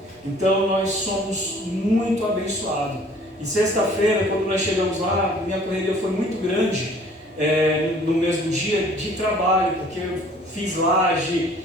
Então nós somos muito abençoados. E sexta-feira, quando nós chegamos lá, minha correria foi muito grande no mesmo dia de trabalho, porque eu fiz laje,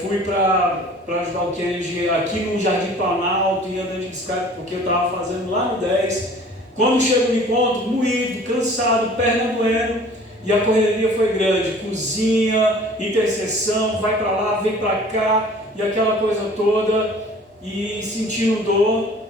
fui para ajudar o Kenji aqui no Jardim Planalto e andando de bicicleta, porque eu estava fazendo lá no 10. Quando chego no encontro, moído, cansado, perna doendo, e a correria foi grande, cozinha, intercessão, vai para lá, vem para cá, e aquela coisa toda, e sentindo dor.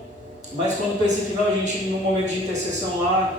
Mas quando pensei que não, a gente, num momento de intercessão lá,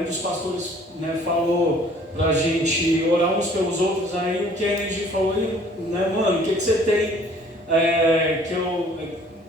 um dos pastores, né, falou para a gente orar uns pelos outros. Aí o Kennedy falou, né, mano, o que você tem,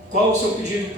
qual o seu pedido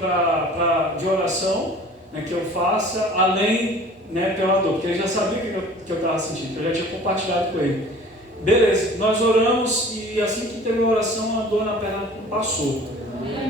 de oração, né, que eu faça, além, né, pela dor, porque ele já sabia que eu estava sentindo, eu já tinha compartilhado com ele. Beleza, nós oramos e assim que teve a oração, a dor na perna passou.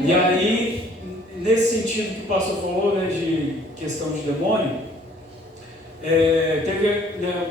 E aí, nesse sentido que o pastor falou, né, de questão de demônio,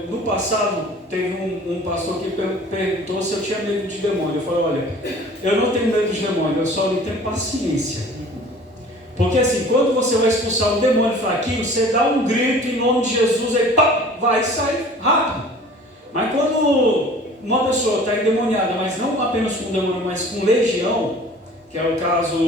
no passado teve um pastor que perguntou se eu tinha medo de demônio. Eu falei, olha, eu não tenho medo de demônio, eu só não tenho paciência. Porque assim, quando você vai expulsar um demônio fraquinho, você dá um grito em nome de Jesus, aí pá, vai sair rápido. Mas quando uma pessoa está endemoniada, mas não apenas com demônio, mas com legião, que é o caso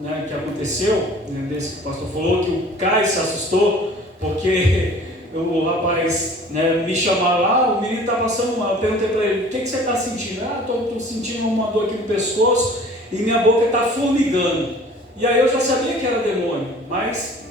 né, que aconteceu, né, desse que o pastor falou, que o Caio se assustou, porque o rapaz, né, me chamaram lá, o menino está passando mal. Eu perguntei para ele, o que você está sentindo? Estou sentindo uma dor aqui no pescoço. e minha boca está formigando. E aí eu já sabia que era demônio, mas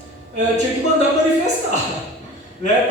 tinha que mandar manifestar, né?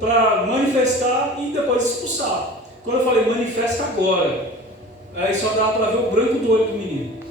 Para manifestar e depois expulsar. Quando eu falei, manifesta agora, aí só dava para ver o branco do olho do menino.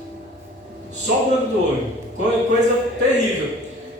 Só o branco do olho. Coisa terrível.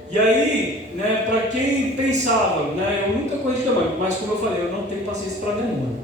E aí, né, para quem pensava, né, eu nunca corrigi demônio, mas como eu falei, eu não tenho paciência para demônio.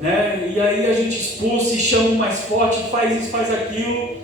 Né? E aí a gente expulsa e chama mais forte, faz isso, faz aquilo.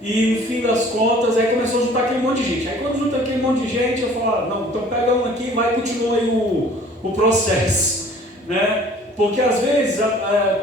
E no fim das contas, aí começou a juntar aquele monte de gente. Aí quando junta aquele monte de gente, eu falo, não, então pega um aqui e vai e continua aí o processo. Né? Porque às vezes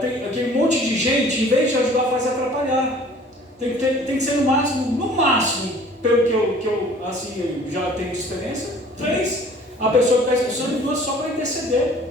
tem aquele monte de gente, em vez de ajudar, faz atrapalhar. Tem que ser no máximo, pelo que eu assim, já tenho de experiência, 3, a pessoa que está expulsando, e 2 só para interceder.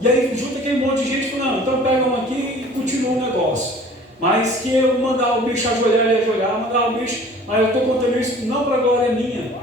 E aí junta aquele monte de gente e fala, não, então pega um aqui e continua o negócio. Mas que eu mandar o bicho ajoelhar, ele ajoelhar, mandar o bicho, mas eu estou contando isso não para a glória minha.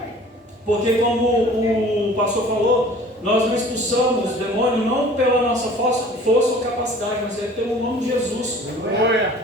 Porque como o pastor falou, nós não expulsamos o demônio não pela nossa força ou capacidade, mas é pelo nome de Jesus.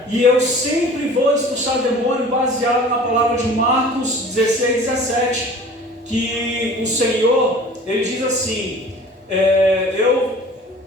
E eu sempre vou expulsar demônio baseado na palavra de Marcos 16, 17, que o Senhor, ele diz assim,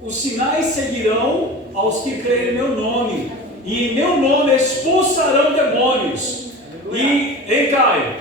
os sinais seguirão aos que creem em meu nome, e em meu nome expulsarão demônios. E Caio,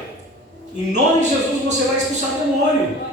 em nome de Jesus você vai expulsar demônio.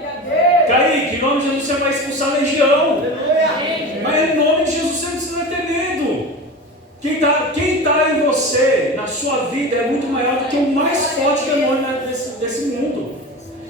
Kaique, em nome de Jesus você vai expulsar legião. Mas em nome de Jesus você não precisa ter medo. Quem está em você, na sua vida, é muito maior do que o mais forte demônio desse mundo.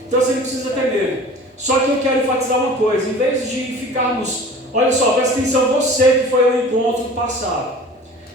Então você não precisa ter medo. Só que eu quero enfatizar uma coisa, em vez de ficarmos, olha só, presta atenção, você que foi ao encontro passado,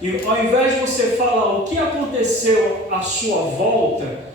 e ao invés de você falar o que aconteceu à sua volta,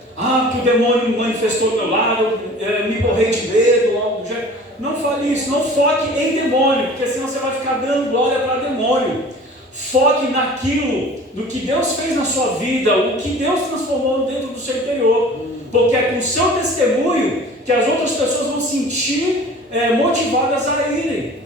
que o demônio manifestou do meu lado, me borrei de medo, algo do jeito. Não fale isso, não foque em demônio, porque senão você vai ficar dando glória para demônio. Foque naquilo, do que Deus fez na sua vida, o que Deus transformou dentro do seu interior. Porque é com o seu testemunho que as outras pessoas vão sentir motivadas a irem.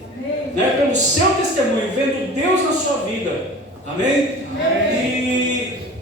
Né? Pelo seu testemunho, vendo Deus na sua vida. Amém?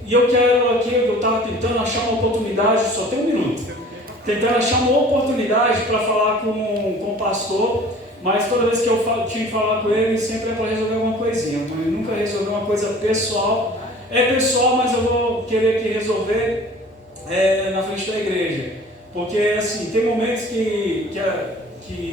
E eu quero aqui, eu estava tentando achar uma oportunidade, só tem 1 minuto, tentando achar uma oportunidade para falar com o pastor, mas toda vez que eu tinha que falar com ele, sempre é para resolver alguma coisinha, ele nunca resolveu uma coisa pessoal, é pessoal, mas eu vou querer aqui resolver na frente da igreja, porque assim, tem momentos que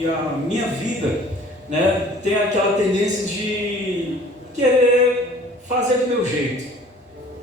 a minha vida, né, tem aquela tendência de querer fazer do meu jeito.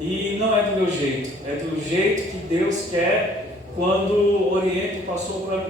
E não é do meu jeito, é do jeito que Deus quer quando orienta o pastor para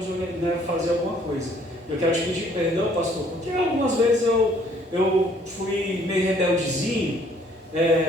fazer alguma coisa. Eu quero te pedir perdão, pastor, porque algumas vezes eu fui meio rebeldezinho,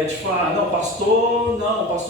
de falar, não, pastor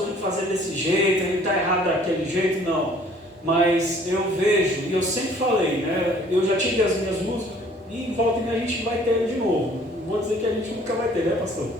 tem que fazer desse jeito, ele está errado daquele jeito, não. Mas eu vejo, e eu sempre falei, né, eu já tive as minhas músicas, e em volta e meia a gente vai ter de novo. Não vou dizer que a gente nunca vai ter, né, pastor?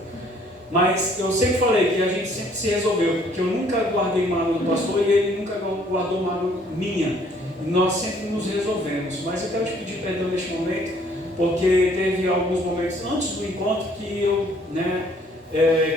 Mas eu sempre falei que a gente sempre se resolveu, porque eu nunca guardei mágoa do pastor e ele nunca guardou mágoa minha. E nós sempre nos resolvemos. Mas eu quero te pedir perdão neste momento, porque teve alguns momentos antes do encontro que eu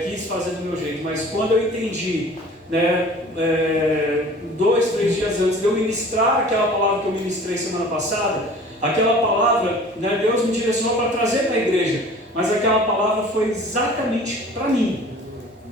quis fazer do meu jeito. Mas quando eu entendi, 2, 3 dias antes de eu ministrar aquela palavra que eu ministrei semana passada, aquela palavra, Deus me direcionou para trazer para a igreja. Mas aquela palavra foi exatamente para mim.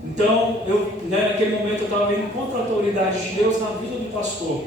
Então, naquele momento eu estava indo contra a autoridade de Deus na vida do pastor.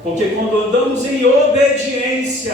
Porque quando andamos em obediência,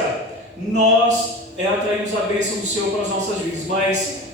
nós atraímos a bênção do Senhor para as nossas vidas. Mas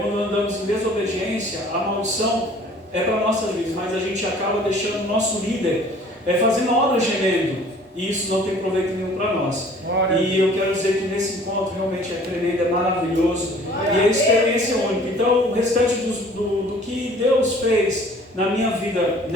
quando andamos em desobediência, a maldição é para nossas vidas. Mas a gente acaba deixando o nosso líder fazendo a obra gemendo. E isso não tem proveito nenhum para nós. E eu quero dizer que nesse encontro realmente é tremendo, é maravilhoso. E é experiência única. Então, o restante do que Deus fez na minha vida,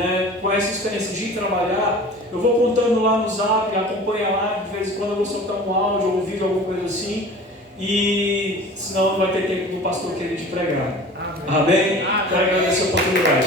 com essa experiência de trabalhar, eu vou contando lá no Zap, acompanha lá, de vez em quando eu vou soltar um áudio ou um vídeo, alguma coisa assim. E senão não vai ter tempo do pastor querer te pregar. Amém? Quero agradecer a oportunidade.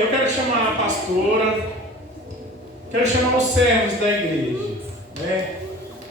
Eu quero chamar a pastora, quero chamar os servos da igreja,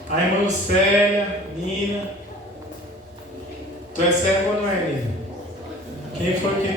a irmã Lucélia, Nina, Tu é servo ou não é, Nina? Quem foi que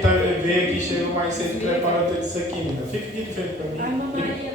veio aqui, chegou mais cedo e preparou tudo isso aqui, Nina? Fica aqui de frente para mim. Ai, Maria.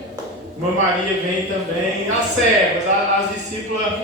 Irmã Maria vem também. As servas, as discípulas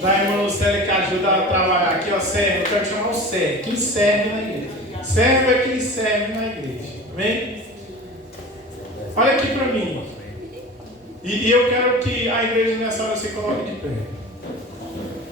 da irmã Lucélia que ajuda a trabalhar. Aqui, ó, servo. Eu quero chamar o servo. Quem serve na igreja? Servo é quem serve na igreja. Amém? Olha aqui para mim. E eu quero que a igreja nessa hora se coloque de pé.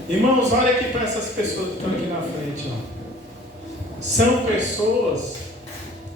Irmãos, olha aqui para essas pessoas que estão aqui na frente. Ó. São pessoas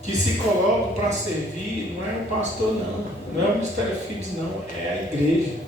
que se colocam para servir. Não é o pastor, não. Não é o Ministério Filhos, não. É a igreja.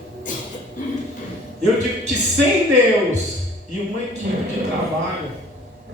Eu digo que sem Deus e uma equipe de trabalho,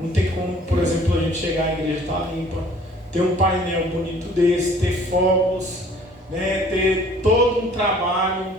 não tem como, por exemplo, a gente chegar à igreja estar limpa, ter um painel bonito desse, ter fogos, né, ter todo um trabalho.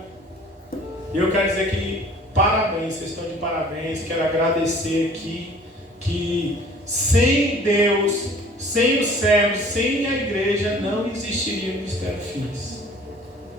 E eu quero dizer que parabéns, vocês estão de parabéns. Quero agradecer aqui que sem Deus, sem os servos, sem a igreja, não existiria o Ministério Filhos.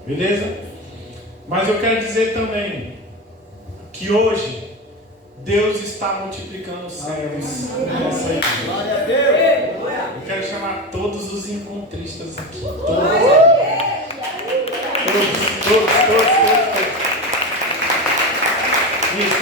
Beleza? Mas eu quero dizer também que hoje Deus está multiplicando os servos. Nossa igreja. Glória a Deus. Eu quero chamar todos os encontristas aqui. Todos. Isso,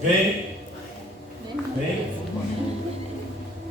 vem. Vem.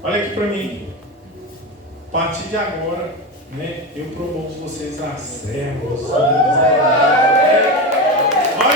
Olha aqui para mim. A partir de agora, né, eu promovo vocês a servos. Olha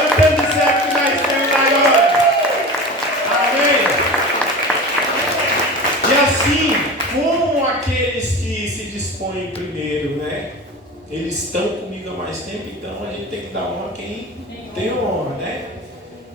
o tanto de servo que nós temos agora. Amém. E assim, como aqueles que se dispõem primeiro, né? Eles estão comigo há mais tempo, então a gente tem que dar honra a quem tem honra, né?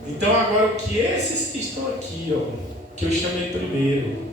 Então agora o que esses que estão aqui, ó, que eu chamei primeiro,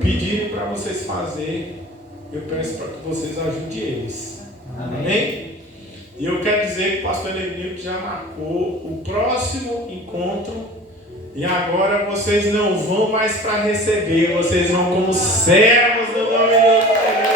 pedirem para vocês fazerem, eu peço para que vocês ajudem eles. Amém? E eu quero dizer que o pastor Elenildo já marcou o próximo encontro. E agora vocês não vão mais para receber, vocês vão como servos do nome do Senhor.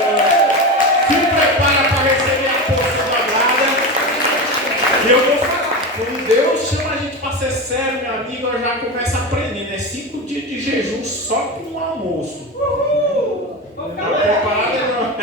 Se prepara para receber a porção da guarda. E eu vou falar, quando Deus chama a gente para ser sério, meu amigo, eu já começo a aprender, né? 5 dias de jejum só com o almoço. Tá preparado, irmão?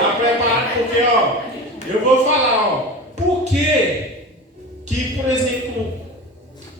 Tá preparado porque, ó, eu vou falar, ó, por que, por exemplo,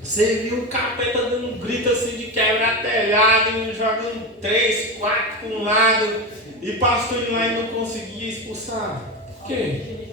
você viu o capeta dando um grito assim de quebrar telhado, jogando 3, 4 para um lado, e pastor indo lá e não conseguia expulsar? Por quê?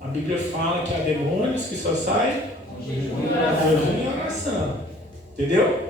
A Bíblia fala que há demônios que só saem jejum e oração. Entendeu?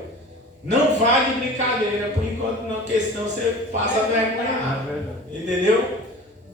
Não vale brincadeira, por enquanto não, porque senão você passa vergonha. Entendeu?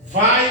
Vai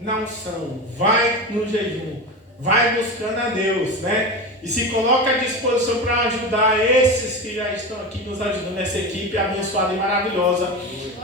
na unção, vai no jejum, vai buscando a Deus, né? E se coloca à disposição para ajudar esses que já estão aqui nos ajudando, essa equipe abençoada e maravilhosa.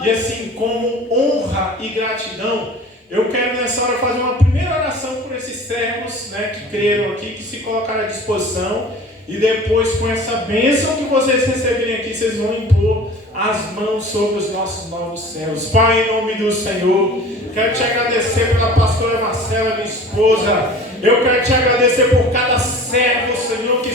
E assim, como honra e gratidão, eu quero nessa hora fazer uma primeira oração por esses servos, né, que creram aqui, que se colocaram à disposição. E depois, com essa bênção que vocês receberem aqui, vocês vão impor as mãos sobre os nossos novos servos. Pai, em nome do Senhor, quero te agradecer pela pastora Marcela, minha esposa. Eu quero te agradecer por cada servo, Senhor, que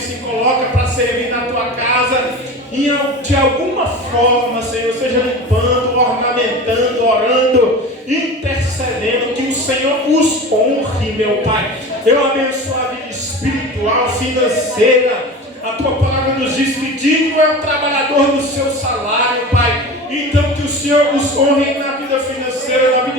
se coloca para servir na tua casa. E de alguma forma, Senhor, seja limpando, ornamentando, orando, intercedendo, que o Senhor os honre, meu Pai. Eu abençoo a vida espiritual, financeira. A tua palavra nos diz que digno é o trabalhador do seu salário, Pai. Então que o Senhor os honre na vida financeira, na vida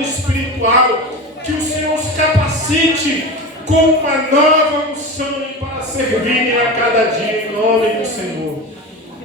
espiritual. Que o Senhor os capacite com uma nova unção para servirem a cada dia, em nome do Senhor.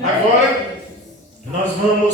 Agora,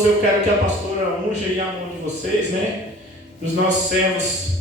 eu quero que a pastora unja aí a mão de vocês, né? Dos nossos servos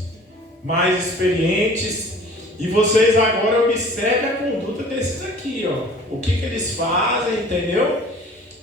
mais experientes. E vocês agora observem a conduta desses aqui, ó. O que eles fazem, entendeu?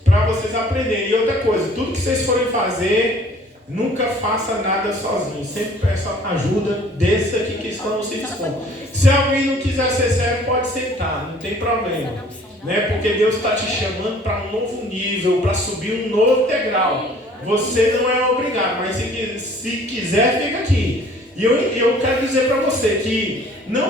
Para vocês aprenderem. E outra coisa, tudo que vocês forem fazer, nunca faça nada sozinho. Sempre peça ajuda desses aqui que estão se dispondo. Se alguém não quiser ser servo, pode sentar, não tem problema. Né? Porque Deus está te chamando para um novo nível, para subir um novo degrau. Você não é obrigado, mas se quiser, fica aqui. E eu quero dizer para você que não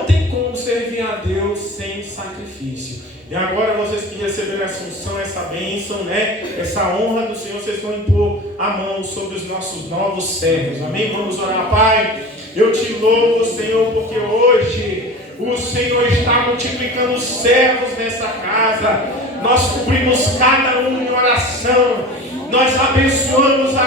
tem como servir a Deus sem sacrifício. E agora vocês que receberam essa unção, essa bênção, né? Essa honra do Senhor, vocês vão impor a mão sobre os nossos novos servos. Amém? Vamos orar. Pai, eu te louvo, Senhor, porque hoje o Senhor está multiplicando os servos nessa casa. Nós cobrimos cada um em oração. Nós abençoamos a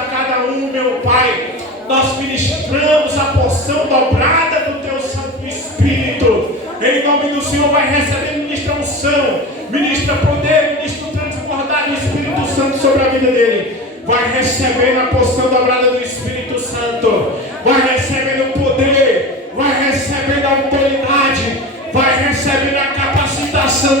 cada um, meu Pai. Nós ministramos a porção dobrada do Teu Santo Espírito. Em nome do Senhor, vai receber, ministra unção, ministra poder, ministra o transbordar do Espírito Santo sobre a vida dele. Vai recebendo a porção dobrada do Espírito Santo. Vai recebendo o poder. Vai recebendo a autoridade. Vai recebendo a capacitação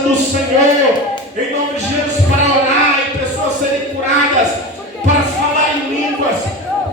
do Senhor. Em nome de Jesus, para orar e pessoas serem curadas, para falar em línguas,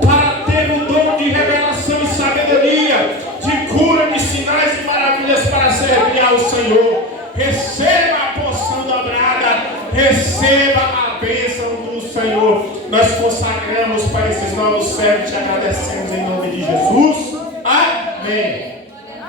para ter o dom de revelação e sabedoria, de cura, de sinais e maravilhas para servir ao Senhor. Receba a porção dobrada, receba a bênção do Senhor. Nós consagramos para esses novos servos, te agradecemos em nome de Jesus. Amém.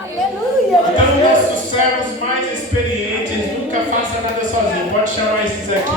Então, nossos servos mais experientes, nunca faça nada sozinho. Pode chamar esses aqui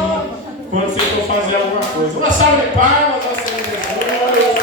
quando você for fazer alguma coisa. Uma salva de palmas ao Senhor Jesus.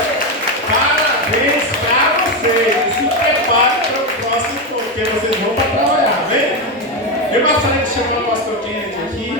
Parabéns para vocês. Se preparem para o próximo, porque vocês vão para trabalhar, vem? Eu gostaria de chamar o pastor Kennedy aqui.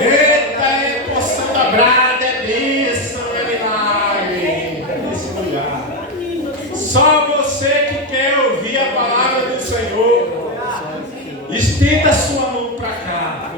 Eita, é porção dobrada, é bênção, é milagre. Nesse lugar. Só você que quer ouvir a palavra do Senhor, estenda a sua mão para cá.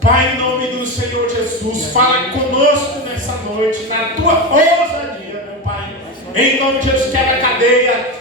Pai, em nome do Senhor Jesus, fala conosco nessa noite, na tua ousadia, meu Pai. Em nome de Jesus, quebra a cadeia,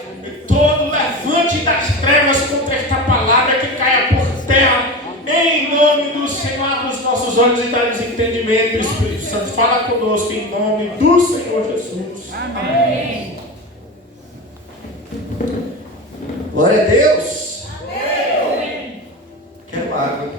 todo levante das trevas contra esta palavra que caia por terra. Em nome do Senhor, abre os nossos olhos e dá-nos entendimento. O Espírito Santo fala conosco em nome do Senhor Jesus. Amém. Glória a Deus. Amém. Quero água.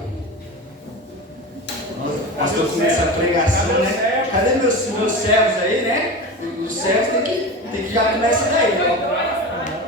Pastor começa a pregação, né? Cadê meus servos aí, né? Os servos tem que já começar daí, ó.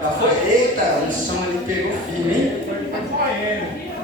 Já foi. Eita, a unção ali pegou firme, hein?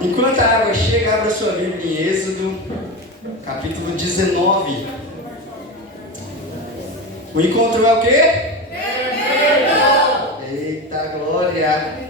Enquanto a água chega, abra sua Bíblia em Êxodo, capítulo 19. O encontro é o quê? Eita, glória!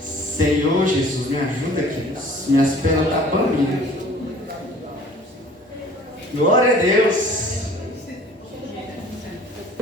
Senhor Jesus, me ajuda aqui. Minhas pernas estão bambinas. Glória a Deus!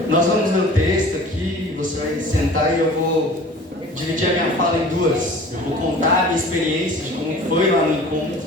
Nós vamos ler o texto aqui. Você vai sentar e eu vou dividir a minha fala em duas. Eu vou contar a minha experiência de como foi lá no encontro.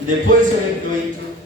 E depois eu entro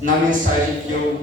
na mensagem que eu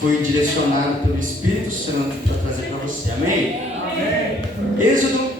fui direcionado pelo Espírito Santo para trazer para você. Amém? Amém. Êxodo,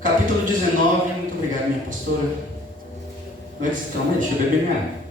capítulo 19. Muito obrigado, minha pastora. Como é que vocês estão? Deixa eu beber minha água.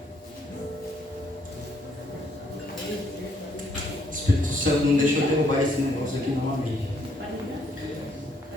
O Espírito Santo não deixou eu derrubar esse negócio aqui não, amém.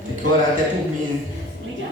Tem que orar até por mim, né?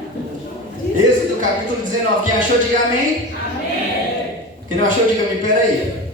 Êxodo, capítulo 19. Quem achou, diga amém. Amém. Quem não achou, diga amém. Peraí.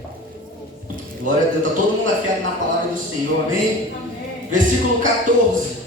Glória a Deus. Está todo mundo afiado na palavra do Senhor. Amém? Amém. Versículo 14.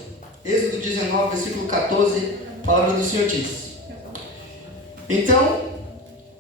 Êxodo 19, versículo 14. A palavra do Senhor diz: Então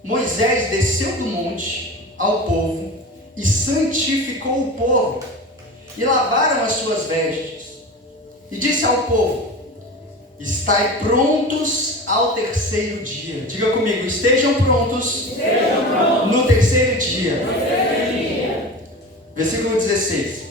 Moisés desceu do monte ao povo e santificou o povo, e lavaram as suas vestes. E disse ao povo: Estai prontos ao terceiro dia. Diga comigo: estejam prontos no terceiro dia. Versículo 16.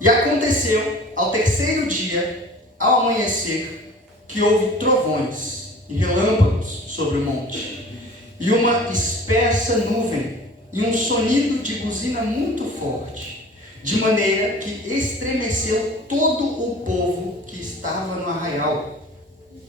E aconteceu ao terceiro dia, ao amanhecer, que houve trovões e relâmpagos sobre o monte, e uma espessa nuvem, e um sonido de buzina muito forte, de maneira que estremeceu todo o povo que estava no arraial.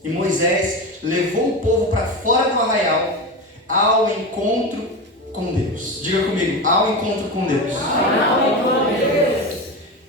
E Moisés levou o povo para fora do arraial, ao encontro com Deus. Diga comigo: ao encontro com Deus.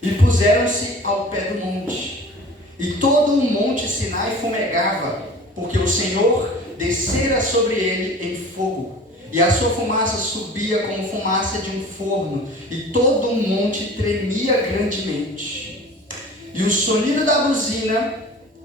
E puseram-se ao pé do monte, e todo o monte Sinai fumegava, porque o Senhor descera sobre ele em fogo, e a sua fumaça subia como fumaça de um forno, e todo o monte tremia grandemente. E o sonido da buzina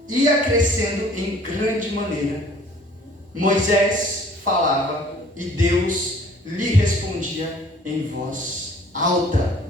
ia crescendo em grande maneira. Moisés falava e Deus lhe respondia em voz alta.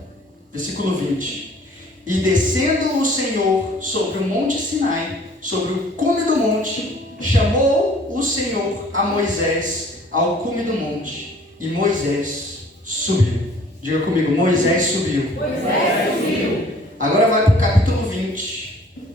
Versículo 20. E descendo o Senhor sobre o monte Sinai, sobre o cume do monte, chamou o Senhor a Moisés ao cume do monte, e Moisés subiu. Diga comigo, Moisés subiu. Moisés subiu. Agora vai para o capítulo 20,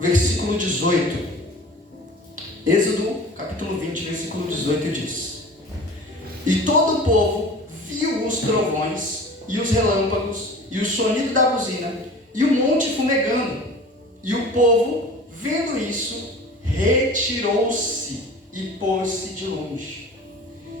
versículo 18. Êxodo, capítulo 20, versículo 18 diz: E todo o povo viu os trovões, e os relâmpagos, e o sonido da buzina, e o monte fumegando. E o povo, vendo isso, retirou-se e pôs-se de longe.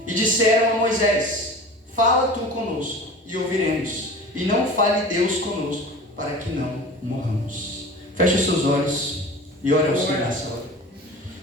E disseram a Moisés: Fala tu conosco, e ouviremos, e não fale Deus conosco, para que não morramos. Feche os seus olhos e ore ao Senhor nessa hora.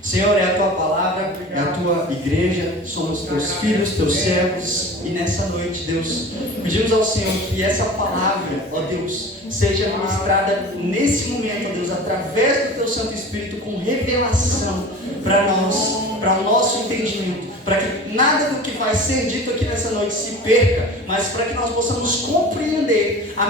Senhor, é a tua palavra, é a tua igreja, somos teus filhos, teus servos, e nessa noite, Deus, pedimos ao Senhor que essa palavra, ó Deus, seja ministrada nesse momento, ó Deus, através do teu Santo Espírito, com revelação para nós, para o nosso entendimento, para que nada do que vai ser dito aqui nessa noite se perca, mas para que nós possamos compreender a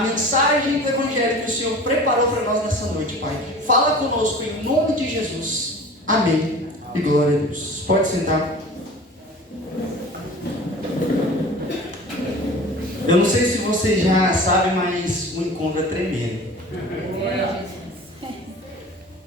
mensagem do Evangelho que o Senhor preparou para nós nessa noite, Pai. Fala conosco em nome de Jesus. Amém. E glória a Deus. Pode sentar. Eu não sei se vocês já sabem, mas o encontro é tremendo.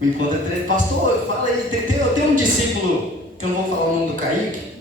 O encontro é tremendo. Pastor, fala aí. Eu tenho um discípulo, que eu não vou falar o nome do Kaique,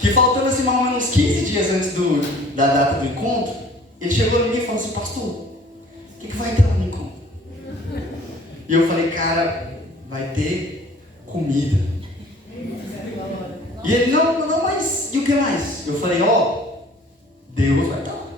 que faltando assim mais ou menos 15 dias antes da data do encontro, ele chegou em mim e falou assim: Pastor, o que vai ter lá no encontro? E eu falei: Cara, vai ter comida. E ele: não, mas e o que mais? Eu falei: Deus vai estar lá.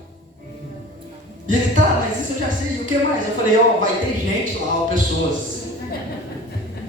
E ele: Tá, mas isso eu já sei, e o que mais? Eu falei: vai ter gente lá, pessoas.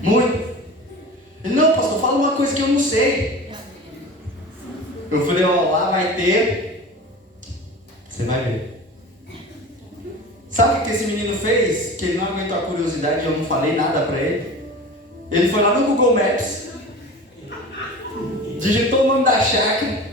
Muito. Ele: Não, pastor, fala uma coisa que eu não sei. Eu falei: lá vai ter. Você vai ver. Sabe o que esse menino fez? Que ele não aguentou a curiosidade e eu não falei nada para ele. Ele foi lá no Google Maps, digitou o nome da chácara,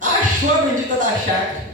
achou a bendita da chácara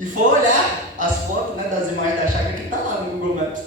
e foi olhar as fotos, né, das imagens da chácara que está lá no Google Maps.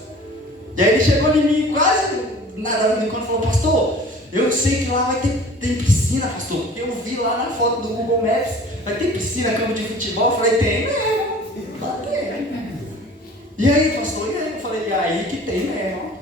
E aí ele chegou em mim quase na data do encontro e falou: Pastor, eu sei que lá vai ter piscina, pastor, porque eu vi lá na foto do Google Maps, vai ter piscina, campo de futebol. Eu falei: Tem mesmo, lá tem. E aí, pastor? E aí? Eu falei: E aí que tem mesmo.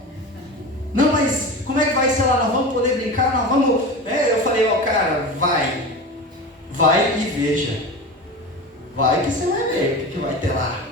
Não, mas como é que vai ser lá? Nós vamos poder brincar? Nós vamos... Eu falei: Cara, vai e veja. Vai que você vai ver o que vai ter lá.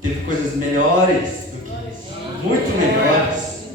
Teve coisas melhores do que isso, muito melhores.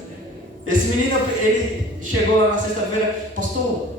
Esse menino, ele chegou lá na sexta-feira: Pastor,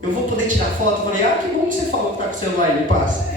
eu vou poder tirar foto? Eu falei: Que bom que você falou que tá com o celular, ele passa.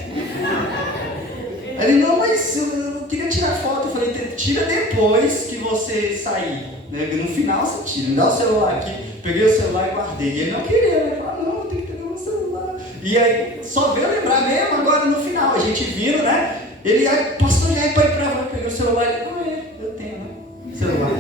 Ele: Não, mas eu queria tirar foto. Eu falei: Tira depois que você sair. No final você tira, me dá o celular aqui. Peguei o celular e guardei. E ele não queria, né? Falei: Não, tem que ter o celular. E aí, só veio lembrar mesmo agora no final. A gente vindo, né? Ele: Pastor, já é para ir pra lá. Peguei o celular e ele: Eu tenho, né? Celular.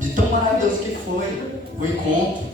De tão maravilhoso que foi o encontro.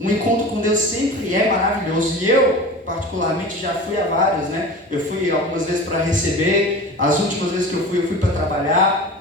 Um encontro com Deus sempre é maravilhoso. E eu, particularmente, já fui a vários, né? Eu fui algumas vezes para receber. As últimas vezes que eu fui para trabalhar.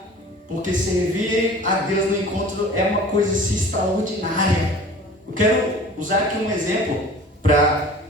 Porque servir a Deus no encontro é uma coisa assim extraordinária. Eu quero usar aqui um exemplo para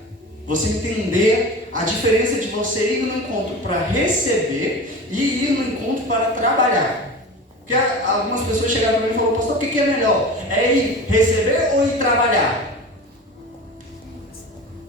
você entender a diferença de você ir no encontro para receber e ir no encontro para trabalhar. Porque algumas pessoas chegaram para mim e falaram: Pastor, o que é melhor? É ir receber ou ir trabalhar?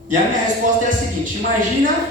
E a minha resposta é a seguinte: imagina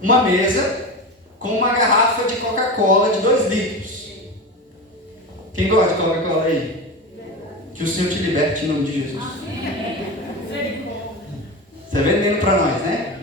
uma mesa com uma garrafa de Coca-Cola de 2 litros. Quem gosta de Coca-Cola aí? Que o Senhor te liberte em nome de Jesus. Você vendendo para nós, né?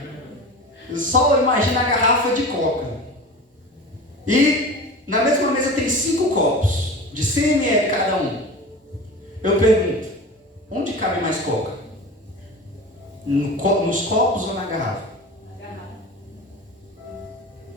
Só imagina a garrafa de Coca. E na mesma mesa tem 5 copos, de 100 ml cada um. Eu pergunto: onde cabe mais Coca? Nos copos ou na garrafa?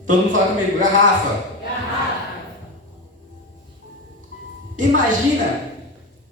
Todo mundo fala comigo: garrafa. Imagina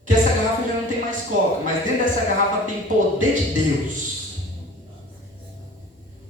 que essa garrafa já não tem mais coca, mas dentro dessa garrafa tem poder de Deus.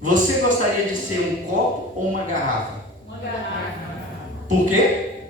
Você gostaria de ser um copo ou uma garrafa? Uma garrafa. Por quê?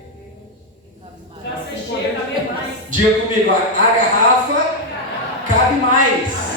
Para ser cheio, cabe mais. Diga comigo, a garrafa cabe mais.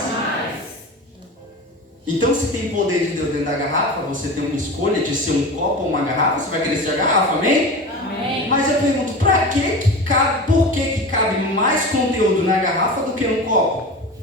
Então, se tem poder de Deus dentro da garrafa, você tem uma escolha de ser um copo ou uma garrafa, você vai querer ser a garrafa, amém? Amém. Mas eu pergunto, para que cabe, por que cabe mais conteúdo na garrafa do que no copo?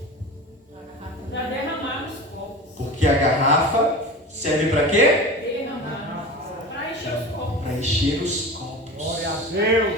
Para derramar nos copos. Porque a garrafa serve para quê? Derramar. Para encher os copos. Para encher os copos. Glória a Deus.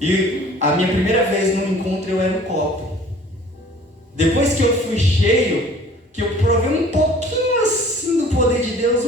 E a minha primeira vez no encontro eu era um copo. Depois que eu fui cheio, que eu provei um pouquinho assim do poder de Deus,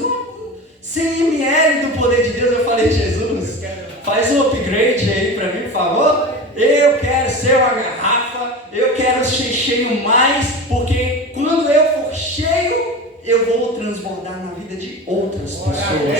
100 ml do poder de Deus, eu falei, Jesus, faz um upgrade aí para mim, por favor. Eu quero ser uma garrafa, eu quero ser cheio mais, porque quando eu for cheio, eu vou transbordar na vida de outras pessoas.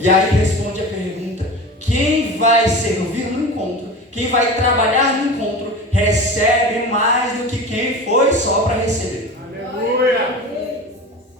E aí responde a pergunta: quem vai servir no encontro, quem vai trabalhar no encontro, recebe mais do que quem foi só para receber.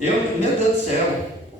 Meu Deus do céu,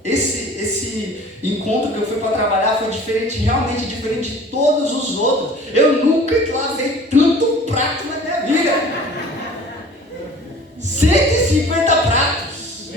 esse encontro que eu fui para trabalhar foi diferente, realmente diferente de todos os outros. Eu nunca lavei tanto prato na minha vida. 150 pratos.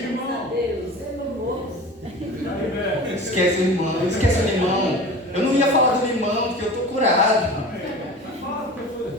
Esquece o limão. Eu não ia falar do limão, porque eu tô curado.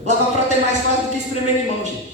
Lavar prato é mais fácil do que espremer limão, gente.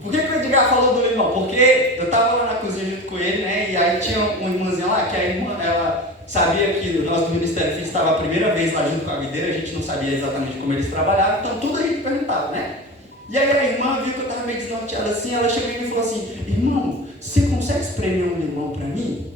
Por que o Edgar falou do limão? Porque eu estava lá na cozinha junto com ele, né? E aí tinha uma irmãzinha lá, que a irmã, ela sabia que nós do Ministério Filho estava a primeira vez lá junto com a videira, a gente não sabia exatamente como eles trabalhavam, então tudo a gente perguntava, né? E aí a irmã viu que eu estava meio desnorteado assim, ela chegou e me falou assim: irmão, você consegue espremer um limão para mim?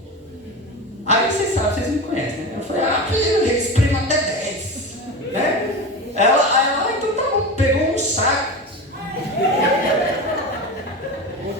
Aí vocês sabem, vocês me conhecem, né? Eu falei: eu espremo até 10, né? Ela, então tá bom, pegou um saco.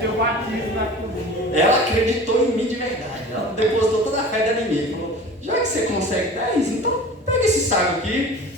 Teu batismo na cozinha. Ela acreditou em mim de verdade. Ela depositou toda a fé dela em mim. Falou: já que você consegue 10, então pega esse saco aqui.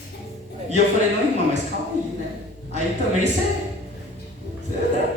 E eu falei: não, irmã, mas calma aí, né? Aí também você né?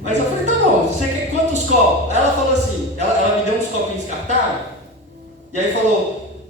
Mas eu falei: tá bom, você quer quantos copos? Ela falou assim, ela me deu uns copinhos descartáveis. E aí falou: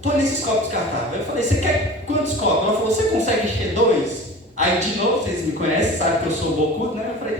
põe nesses copos descartáveis. Eu falei: você quer quantos copos? Ela falou: você consegue encher 2? Aí de novo, vocês me conhecem, sabem que eu sou bocudo, né? Eu falei: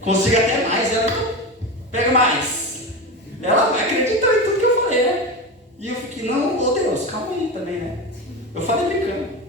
consigo até mais. Ela: pega mais. Ela acreditou em tudo que eu falei, né? E eu fiquei: não, Deus, calma aí também, né? Eu falei brincando.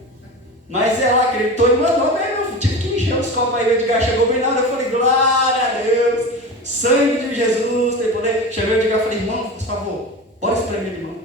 Mas ela acreditou e mandou mesmo. Eu tive que encher os copos aí. O Edgar chegou bem na hora. Eu falei: glória a Deus, sangue de Jesus tem poder. Chegou o Edgar e falei: irmão, por favor, bora espremer limão.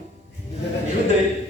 Ajudei.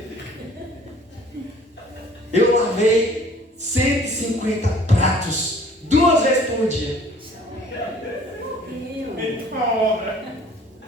Eu lavei 150 pratos 2 vezes por dia. Uma obra.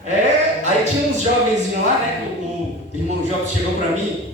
Aí tinha uns jovenzinhos lá, né? O irmão Jobs chegou pra mim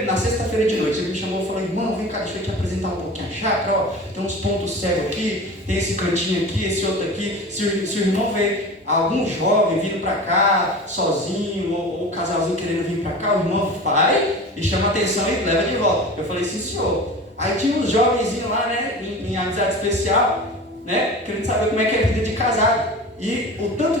na sexta-feira de noite. Ele me chamou e falou: irmão, vem cá, deixa eu te apresentar um pouquinho a chácara, ó. Tem uns pontos cegos aqui, tem esse cantinho aqui, esse outro aqui. Se o irmão vê algum jovem vindo pra cá, sozinho, ou casalzinho querendo vir pra cá, o irmão vai e chama atenção e leva de volta. Eu falei: sim, senhor. Aí tinha uns jovenzinhos lá, né? Em amizade especial, né? Querendo saber como é que é a vida de casado. E o tanto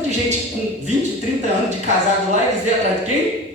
de gente com 20, 30 anos de casado lá, eles vêm atrás de quem?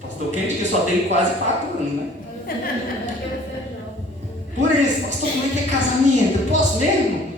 Pastor Kennedy, que só tem quase 4 anos, né? Por isso: pastor, como é que é casamento? Eu posso mesmo?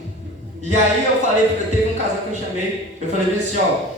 E aí eu falei, teve um casal que eu chamei, eu falei assim: ó,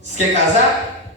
você quer casar?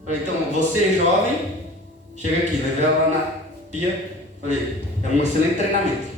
Eu falei: então, você jovem, chega aqui, levei ela lá na pia, falei: é um excelente treinamento.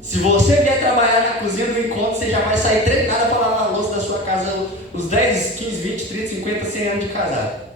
Se você vier trabalhar na cozinha do encontro, você já vai sair treinada para lavar a louça da sua casa os 10, 15, 20, 30, 50, 100 anos de casado.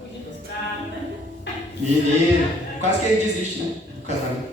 Menino, quase que ele desiste, né? Do casamento.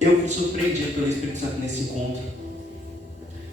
Eu fui surpreendido pelo Espírito Santo nesse encontro.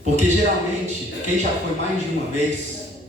Porque geralmente, quem já foi mais de uma vez,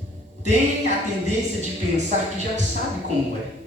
tem a tendência de pensar que já sabe como é.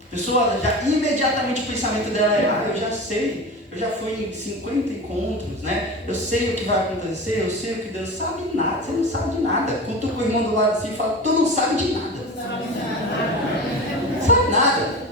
A pessoa já imediatamente o pensamento dela é: eu já sei, eu já fui em 50 encontros, né? Eu sei o que vai acontecer, eu sei o que Deus sabe nada, você não sabe de nada. Cutuca o irmão do lado assim e fala: tu não sabe de nada. nada.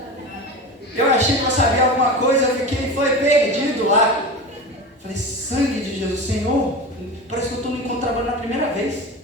Eu achei que eu sabia alguma coisa, eu fiquei, foi perdido lá. Falei, sangue de Jesus, Senhor, parece que eu estou no encontro trabalhando na primeira vez.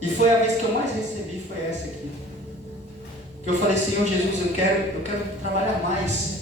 E foi a vez que eu mais recebi, foi essa aqui. Que eu falei, Senhor Jesus, eu quero trabalhar mais.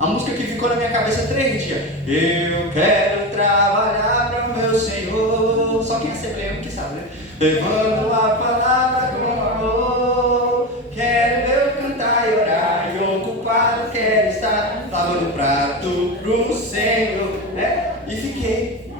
A música que ficou na minha cabeça 3 dias. Eu quero trabalhar para o meu Senhor. Só quem é assembleia que sabe, né? Levando a palavra com amor. Quero eu cantar e orar. E ocupado quero estar lavando o prato pro Senhor. E fiquei.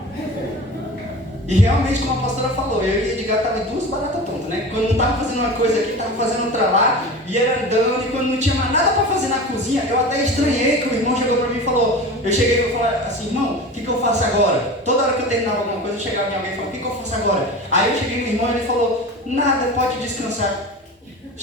E realmente, como a pastora falou, eu e Edgar estavam 2 baratas tontas, né? Quando não estava fazendo uma coisa aqui, estava fazendo outra lá, e era andando, e quando não tinha mais nada para fazer na cozinha, eu até estranhei que o irmão chegou para mim e falou, eu cheguei e falei assim, irmão, o que eu faço agora? Toda hora que eu terminava alguma coisa, eu chegava em alguém e falava, o que eu faço agora? Aí eu cheguei no irmão e ele falou, nada, pode descansar.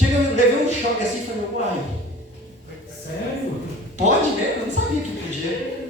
Eu levei um choque assim e falei, uai, sério? Pode, né? Eu não sabia que podia.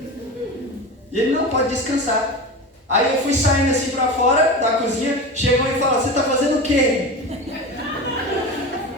E ele, não, pode descansar. Aí eu fui saindo assim pra fora da cozinha, chegou e falou, você tá fazendo o quê?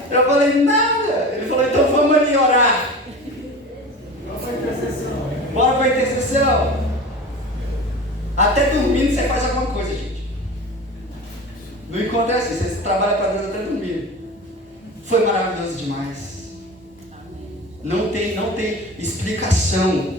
Eu falei, nada. Ele falou, então vamos ali orar. Bora pra intercessão. Até dormindo você faz alguma coisa, gente. No encontro é assim, você trabalha pra Deus até dormindo. Foi maravilhoso demais. Não tem explicação.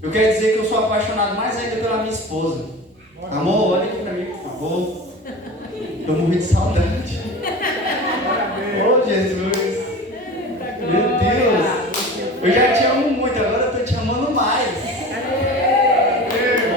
Eu quero dizer que eu sou apaixonado mais ainda pela minha esposa. Amor, olha aqui pra mim, por favor. Eu morri de saudade. Oh, Jesus. Meu Deus. Eu já te amo muito, agora eu tô te amando mais.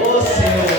Oh, Senhor.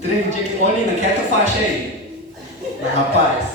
Três dias que... Ô, Lina, quieta a faixa aí. Rapaz.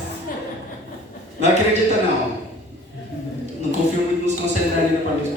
Não acredita, não. Não confio muito nos conselhos da Lina para mim.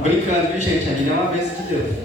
Brincando, viu, gente? A Lina é uma bênção de Deus.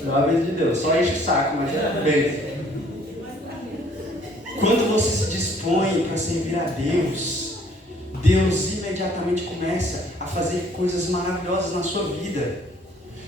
É uma bênção de Deus. Só enche o saco, mas é uma bênção. Quando você se dispõe para servir a Deus, Deus imediatamente começa a fazer coisas maravilhosas na sua vida.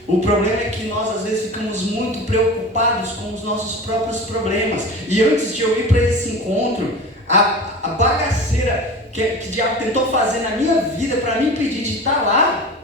O problema é que nós às vezes ficamos muito preocupados com os nossos próprios problemas. E antes de eu ir para esse encontro, a bagaceira que o diabo tentou fazer na minha vida para me impedir de estar lá,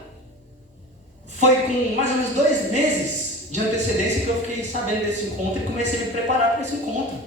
foi com mais ou menos 2 meses de antecedência que eu fiquei sabendo desse encontro e comecei a me preparar para esse encontro.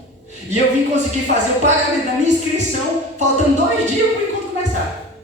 E eu vim conseguir fazer o pagamento da minha inscrição, faltando 2 dias para o encontro começar.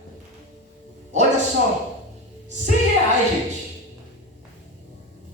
Olha só, R$100, gente.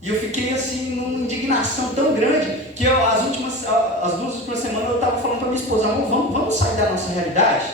E eu fiquei assim, numa indignação tão grande, que as 2 últimas semanas eu estava falando para minha esposa, amor, vamos sair da nossa realidade?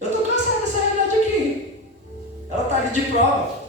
Eu estou cansado dessa realidade aqui. Ela está ali de prova.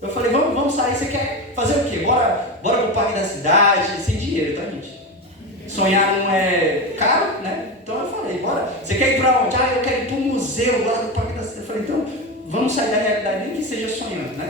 Eu falei, vamos sair, você quer fazer o quê? Bora pro parque da cidade, sem dinheiro, tá, gente? Sonhar não é caro, né? Então eu falei, bora. Você quer ir para onde? Eu quero ir para o museu lá do parque da cidade. Eu falei, então, vamos sair da realidade, nem que seja sonhando, né?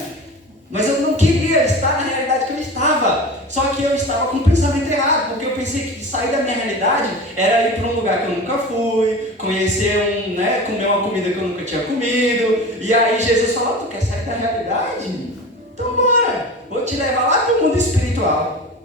Mas eu não queria estar na realidade que eu estava. Só que eu estava com o pensamento errado, porque eu pensei que sair da minha realidade era ir para um lugar que eu nunca fui, conhecer comer uma comida que eu nunca tinha comido. E aí Jesus falou, tu quer sair da realidade? Então bora, vou te levar lá para o mundo espiritual.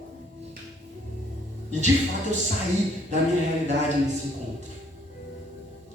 E de fato eu saí da minha realidade nesse encontro.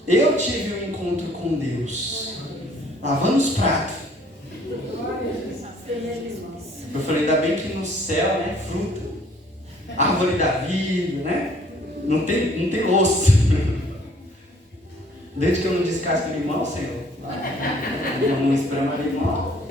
Eu tive um encontro com Deus, lavando os pratos. Eu falei, ainda bem que no céu, né, fruta, árvore da vida, né, não tem osso. Desde que eu não descasque limão, Senhor, eu não esprema limão.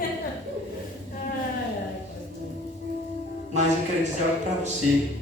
Mas eu quero dizer algo para você.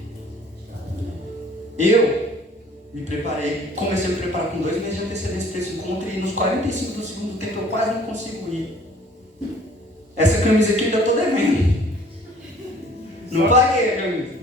Eu me preparei, comecei a me preparar com 2 meses de antecedência para esse encontro e nos 45 do segundo tempo eu quase não consigo ir. Essa camisa aqui eu ainda estou devendo. Não paguei a camisa.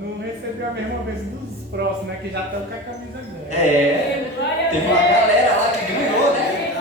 Não recebi a mesma vez dos próximos, né? Que já estão com a camisa dela. Teve uma galera lá que ganhou, né?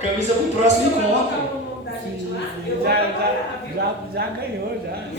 Camisa pro próximo encontro. Já ganhou, já.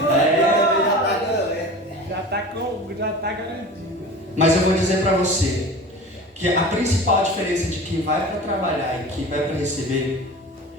Já tá garantido. Mas eu vou dizer para você que a principal diferença de quem vai para trabalhar e quem vai para receber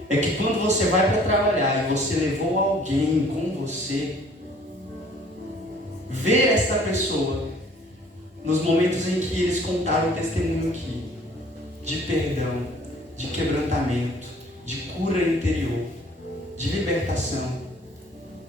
é que quando você vai para trabalhar e você levou alguém com você, ver esta pessoa nos momentos em que eles contaram o testemunho aqui, de perdão, de quebrantamento, de cura interior, de libertação,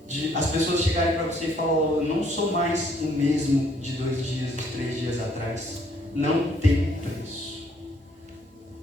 de as pessoas chegarem para você e falar: eu não sou mais o mesmo de 2 dias, de 3 dias atrás. Não tem preço.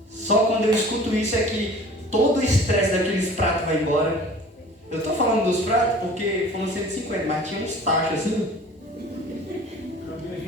Só quando eu escuto isso é que todo o estresse daqueles pratos vai embora. Eu estou falando dos pratos porque foram 150, mas tinha uns tachos assim,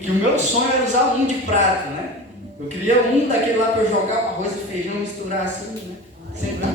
que o meu sonho era usar um de prato, né? Eu queria um daquele lá para eu jogar com arroz e feijão, misturar assim, né? Sempre.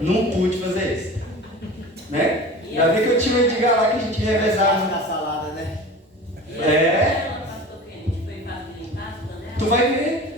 Não pude fazer isso, né? Já vi que eu tinha o Edgar lá que a gente revezava na salada, né? É. Tu vai ver.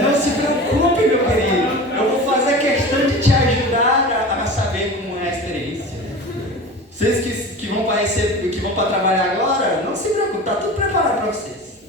Não se preocupe, meu querido. Eu vou fazer questão de te ajudar a saber como é a experiência. Vocês que vão para trabalhar agora, não se preocupe, tá tudo preparado para vocês.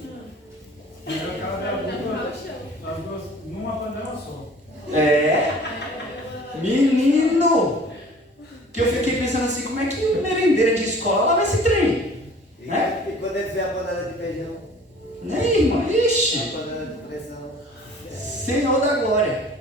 Numa panela só. É. Menino! Que eu fiquei pensando assim, como é que merendeira de escola lá vai se trem? Né? E quando ele vê a panela de feijão? Né, irmão? Ixi! A panela de pressão. Senhor da glória.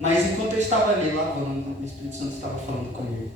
Mas enquanto eu estava ali lavando, o Espírito Santo estava falando comigo.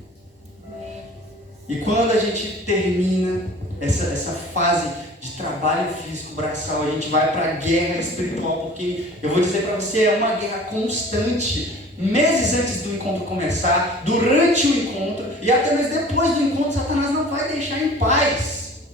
E quando a gente termina essa fase de trabalho físico braçal, a gente vai para a guerra espiritual, porque eu vou dizer para você, é uma guerra constante. Meses antes do encontro começar, durante o encontro e até mesmo depois do encontro, Satanás não vai deixar em paz.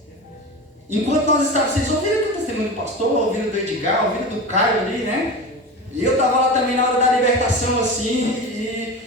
Enquanto nós estávamos, vocês ouviram o testemunho do pastor, ouviram do Edgar, ouviram do Caio ali, né? E eu estava lá também na hora da libertação assim, e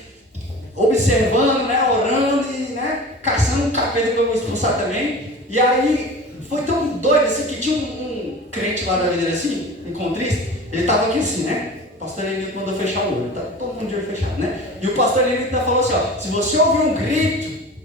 observando, né, orando e, né, caçando um capeta que eu vou expulsar também. E aí foi tão doido assim que tinha um crente lá da vida assim, encontrista, ele estava aqui assim, né? O pastor Henrique mandou fechar o olho, tá todo mundo de olho fechado, né? E o pastor Henrique falou assim, ó: se você ouvir um grito,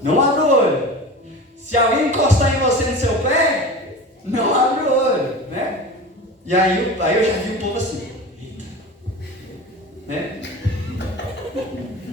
não abre o olho. Se alguém encostar em você no seu pé, não abre o olho, né? E aí eu já vi o povo assim, eita, né?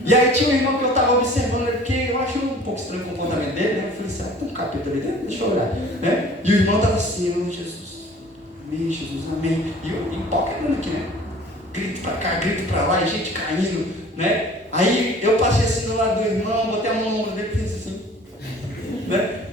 E aí tinha um irmão que eu estava observando, porque eu acho um pouco estranho o comportamento dele, né? Eu falei: será que tem um capeta ali dentro? Deixa eu olhar, né? E o irmão estava assim: meu Jesus, amém, Jesus, amém. E eu em pau quebrando aqui, né? Grito pra cá, grito pra lá, e gente caindo, né? Aí eu passei assim do lado do irmão, botei a mão no ombro dele e fiz assim, né?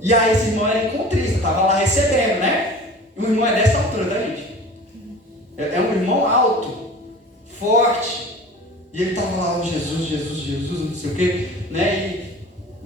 E aí esse irmão era encontrista, estava lá recebendo, né? E o irmão é dessa altura, tá, gente? É um irmão alto, forte. E ele estava lá: oh, Jesus, Jesus, Jesus, não sei o quê, né?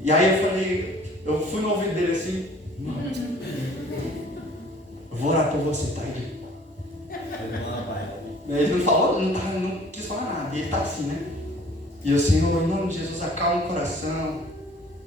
E aí eu fui no ouvido dele assim: eu vou orar por você, tá? Ele não falou, não quis falar nada. E ele tá assim, né? E eu: Senhor, em nome de Jesus, acalma o coração.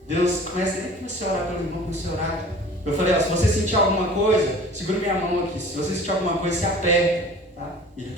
Deus, comece a você orar pelo irmão, comece a orar. Eu falei: ó, se você sentir alguma coisa, segura minha mão aqui. Se você sentir alguma coisa, você aperta, tá? E ele...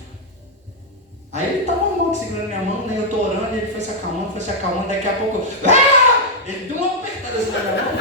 Aí ele tava um pouco segurando minha mão, né? Eu tô orando, e ele foi se acalmando, daqui a pouco... Ele deu uma apertada assim na minha mão.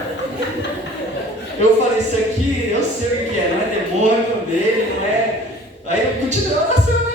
Eu falei: isso aqui, eu sei o que é, não é demônio dele, não é... Aí eu continuei a oração, né?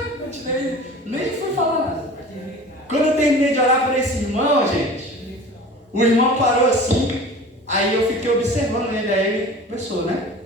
Nem fui falar nada. Quando eu terminei de orar por esse irmão, gente, o irmão parou assim, aí eu fiquei observando ele, aí ele começou, né?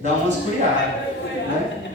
Dar umas curiadas, né?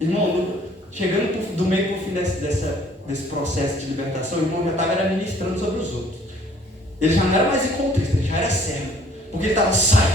Irmão, chegando do meio para o fim desse processo de libertação, o irmão já estava ministrando sobre os outros. Ele já não era mais encontrista, ele já era cego. Porque ele estava: sai.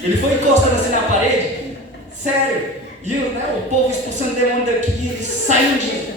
Ele foi encostando assim na parede, sério. E o povo expulsando demônio daqui, e ele saiu disso.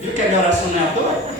Viu que a minha oração não é à toa?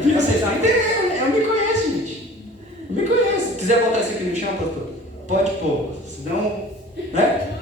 Viu? Vocês estão entendendo, né? Eu me conheço, gente. Eu me conheço. Se quiser botar isso aqui no chão, pastor, pode pôr. Senão, né?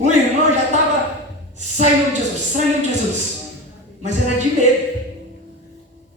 O irmão já estava: sai em nome de Jesus, sai em nome de Jesus. Mas era de medo.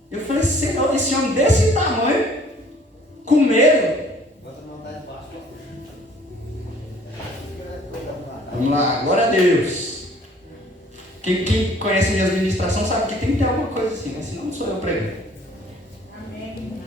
Eu falei: Senhor, esse homem desse tamanho, com medo. Vamos lá, glória a Deus. Quem conhece minhas ministrações sabe que tem que ter alguma coisa assim, né? Senão não sou eu pregando. Amém.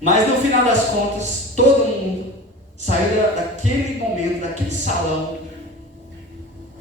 Mas no final das contas, todo mundo saiu daquele momento, daquele salão,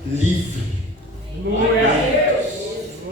livre.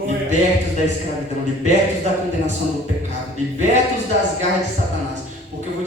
Libertos da escravidão, libertos da condenação do pecado, libertos das garras de Satanás. Porque eu vou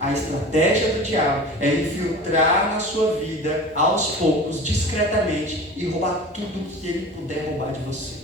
A estratégia do diabo é infiltrar na sua vida, aos poucos, discretamente, e roubar tudo que ele puder roubar de você.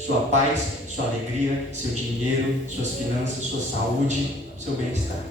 Sua paz, sua alegria, seu dinheiro, suas finanças, sua saúde, seu bem-estar.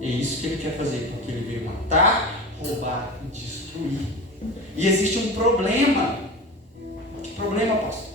É isso que ele quer fazer, porque ele veio matar, roubar e destruir. E existe um problema. Que problema, pastor?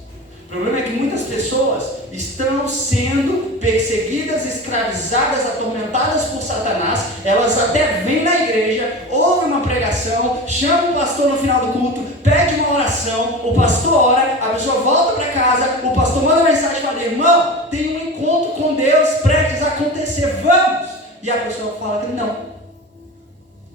O problema é que muitas pessoas estão sendo perseguidas, escravizadas, atormentadas por Satanás. Elas até vêm na igreja, ouvem uma pregação, chamam o pastor no final do culto, pede uma oração, o pastor ora, a pessoa volta para casa, o pastor manda mensagem e fala: irmão, tem um encontro com Deus prestes a acontecer, vamos! E a pessoa fala que não,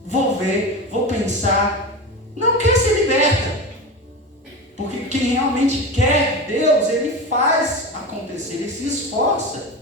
vou ver, vou pensar, não quer ser liberta. Porque quem realmente quer Deus, ele faz acontecer, ele se esforça.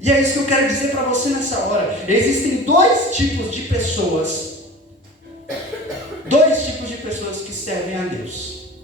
E é isso que eu quero dizer para você nessa hora. Existem dois tipos de pessoas que servem a Deus.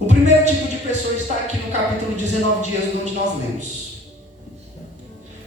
O primeiro tipo de pessoa está aqui no capítulo 19 dias, onde nós lemos.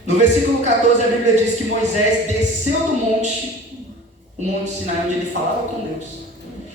No versículo 14 a Bíblia diz que Moisés desceu do monte, o Monte Sinai, onde ele falava com Deus.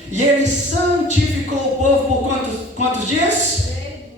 E ele santificou o povo por quantos dias? 3 dias.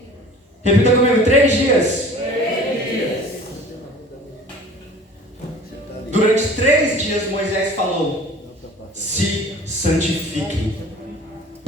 Repita comigo, 3 dias. 3 dias. Durante 3 dias Moisés falou: se santifiquem.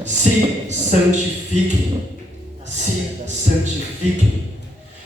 Se santifiquem. Se santifiquem.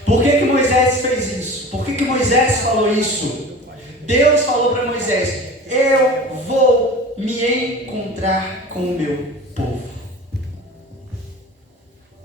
Por que Moisés fez isso? Por que Moisés falou isso? Deus falou para Moisés: eu vou me encontrar com o meu povo.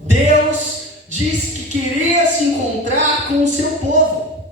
Deus disse que queria se encontrar com o seu povo.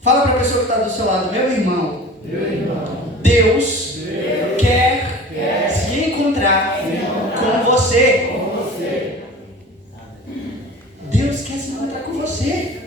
Fala para a pessoa que está do seu lado: meu irmão, Deus quer se encontrar com você. Deus quer se encontrar com você.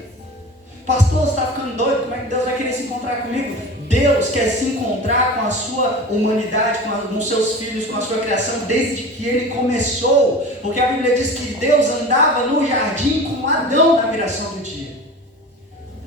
Pastor, você está ficando doido? Como é que Deus vai querer se encontrar comigo? Deus quer se encontrar com a sua humanidade, com os seus filhos, com a sua criação, desde que ele começou. Porque a Bíblia diz que Deus andava no jardim com Adão na viração do dia.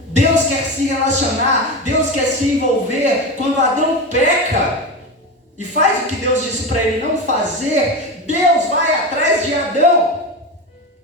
Deus quer se relacionar, Deus quer se envolver. Quando Adão peca e faz o que Deus disse para ele não fazer, Deus vai atrás de Adão.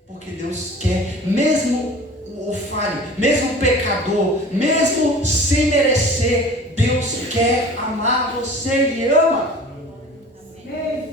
Porque Deus quer, mesmo o falho, mesmo o pecador, mesmo sem merecer, Deus quer amar você, Ele ama.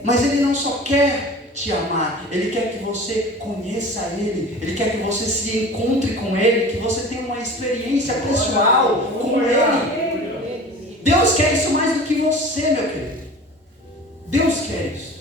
Mas Ele não só quer te amar, Ele quer que você conheça Ele, Ele quer que você se encontre com Ele, que você tenha uma experiência pessoal com Ele. Deus quer isso mais do que você, meu querido. Deus quer isso.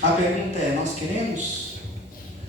A pergunta é: nós queremos?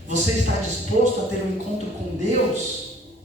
Você está disposto a ter um encontro com Deus?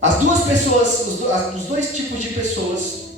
As duas pessoas, os dois tipos de pessoas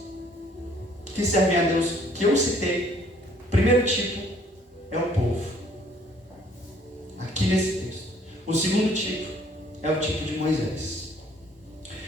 que servem a Deus que eu citei, o primeiro tipo é o povo, aqui nesse texto. O segundo tipo é o tipo de Moisés.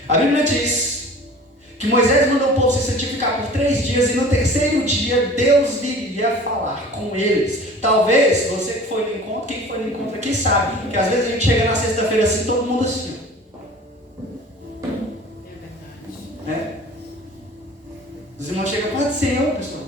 A Bíblia diz que Moisés mandou o povo se santificar por 3 dias, e no terceiro dia Deus viria falar com eles. Talvez você que foi no encontro, quem foi no encontro aqui sabe que às vezes a gente chega na sexta-feira assim, todo mundo assim, né? Os irmãos chegam: pode ser eu, pessoal.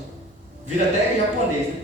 Vira até japonês, né?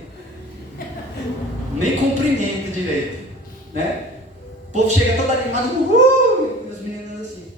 Nem cumprimento direito, né? O povo chega todo animado, uhul! E os meninos assim.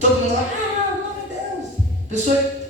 Todo mundo lá, glória a Deus. A pessoa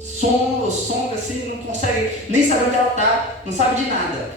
songa assim, não consegue nem saber onde ela está, não sabe de nada.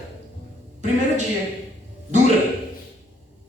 Primeiro dia, dura.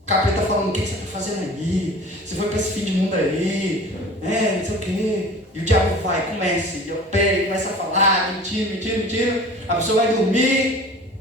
O capeta falando: o que você está fazendo aí? Você foi para esse fim de mundo aí, não sei o quê. E o diabo vai, começa a falar, mentira. A pessoa vai dormir.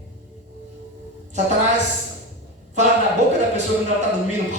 Satanás fala na boca da pessoa quando ela está dormindo.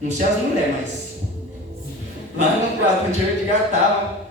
Não sei as mulheres, mas lá no quarto onde eu estava,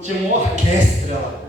tinha uma orquestra lá.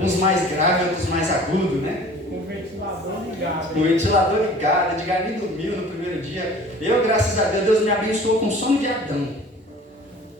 Uns mais graves, outros mais agudos, né? Com o ventilador ligado. Com o ventilador ligado, Edgar nem dormiu no primeiro dia. Eu, graças a Deus me abençoou com sono de Adão.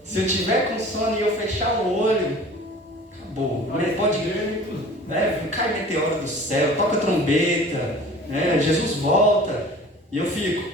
Se eu tiver com sono e eu fechar o olho, acabou. Cai meteoro do céu, toca trombeta, Jesus volta. E eu fico.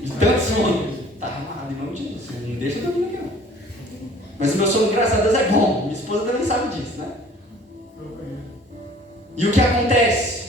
E tanto sono. Tá armado, em nome de Deus. Não deixa eu dormir aqui, não. Mas o meu sono, graças a Deus, é bom. Minha esposa também sabe disso, né? E o que acontece?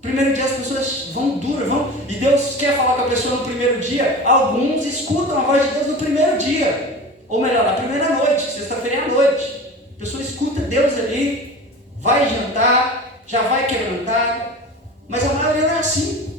Primeiro dia as pessoas vão duras, e Deus quer falar com a pessoa no primeiro dia. Alguns escutam a voz de Deus no primeiro dia, ou melhor, na primeira noite, sexta-feira à noite. A pessoa escuta Deus ali, vai jantar, já vai quebrantar, mas a maioria não é assim.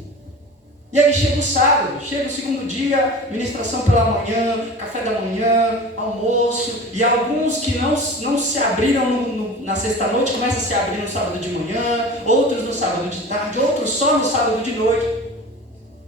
E aí chega o sábado, chega o segundo dia, ministração pela manhã, café da manhã, almoço, e alguns que não se abriram na sexta-noite, começam a se abrir no sábado de manhã, outros no sábado de tarde, outros só no sábado de noite.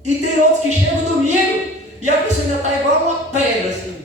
E tem outros que chegam no domingo, e a pessoa ainda está igual uma pedra, assim.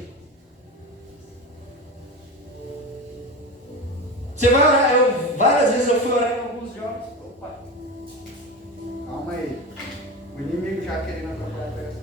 Você vai orar, várias vezes eu fui orar em alguns jogos. Opa, calma aí. O inimigo já querendo atrapalhar a peça.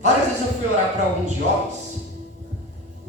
Várias vezes eu fui orar para alguns jovens.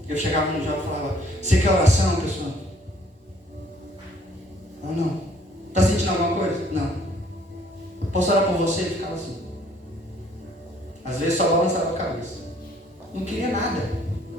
Eu chegava no jovem e falava: você quer oração, pessoal? Não. Está sentindo alguma coisa? Não. Posso orar por você? Eu ficava assim. Às vezes só balançava a cabeça. Não queria nada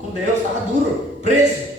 com Deus, estava duro, preso.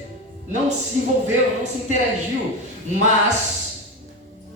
Não se envolveu, não se interagiu. Mas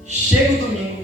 chega o domingo.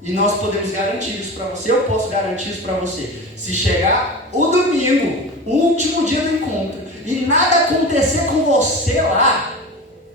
E nós podemos garantir isso para você, eu posso garantir isso para você. Se chegar o domingo, o último dia do encontro, e nada acontecer com você lá,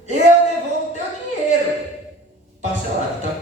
eu devolvo o teu dinheiro. Parcelado, tá?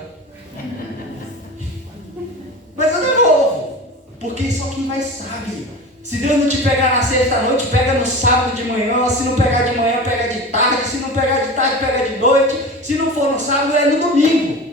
Mas eu devolvo. Porque só quem vai sabe. Se Deus não te pegar na sexta-noite, pega no sábado de manhã. Se não pegar de manhã, pega de tarde. Se não pegar de tarde, pega de noite. Se não for no sábado, é no domingo.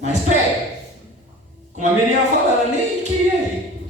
Mas pega. Como a menina falou, ela nem queria ir.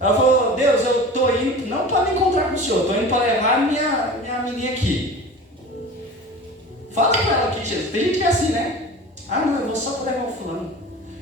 Ela falou: Deus, eu estou indo não para me encontrar com o senhor, estou indo para levar minha menina aqui. Fala para ela aqui, Jesus. Tem gente que é assim, né? Não, eu vou só para levar o fulano.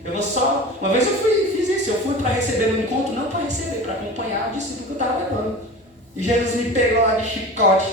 Eu vou só. Uma vez eu fiz isso, eu fui para receber no encontro, não para receber, para acompanhar o discípulo que eu estava levando. E Jesus me pegou lá de chicote.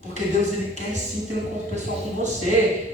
Porque Deus, Ele quer sim ter um encontro pessoal com você.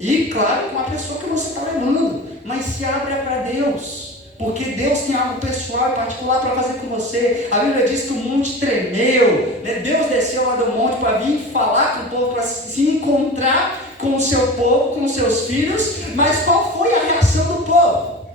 E claro, com a pessoa que você está levando. Mas se abra para Deus. Porque Deus tem algo pessoal e particular para fazer com você. A Bíblia diz que o monte tremeu. Deus desceu lá do monte para vir falar com o povo, para se encontrar com o seu povo, com os seus filhos. Mas qual foi a reação do povo?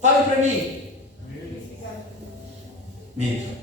Fale para mim. Medo.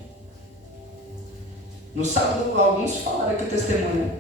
No sábado, alguns falaram aqui o testemunho.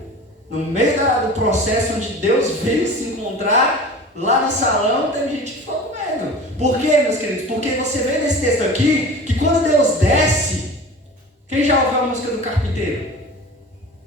No meio do processo onde Deus veio se encontrar, lá no salão, teve gente que ficou com medo. Por quê, meus queridos? Porque você vê nesse texto aqui, que quando Deus desce, quem já ouviu a música do Carpinteiro?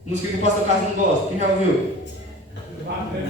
Música que o pastor Carlos não gosta, quem já ouviu?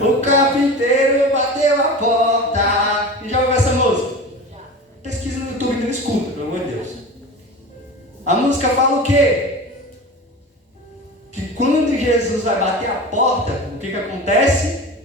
O carpinteiro bateu a porta. Quem já ouviu essa música? Pesquisa no YouTube e não escuta, pelo amor de Deus. A música fala o quê? Que quando Jesus vai bater a porta, o que acontece?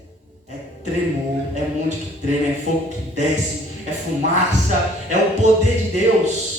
É tremor, é monte que treme, é fogo que desce, é fumaça, é o poder de Deus.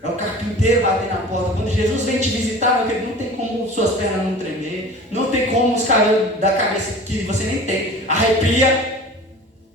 É o carpinteiro bater na porta. Quando Jesus vem te visitar, não tem como suas pernas não tremer, não tem como os cabelos da cabeça que você nem tem arrepia.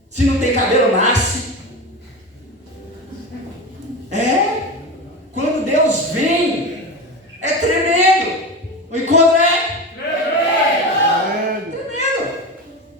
Se não tem cabelo, nasce. Quando Deus vem, é tremendo. O encontro é tremendo.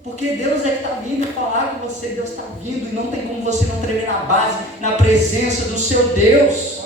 Porque Deus é que está vindo falar com você. Deus está vindo e não tem como você não tremer na base, na presença do seu Deus.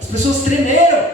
As pessoas tremeram,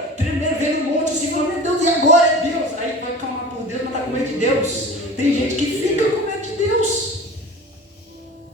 vendo um monte assim, falando: meu Deus, e agora é Deus? Aí vai clamar por Deus, mas está com medo de Deus. Tem gente que fica com medo de Deus.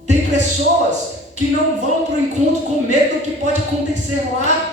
Tem pessoas que não vão para o encontro com medo do que pode acontecer lá.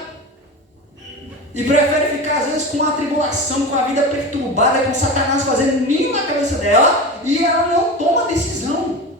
E prefere ficar às vezes com a tribulação, com a vida perturbada, com Satanás fazendo ninho na cabeça dela, e ela não toma decisão.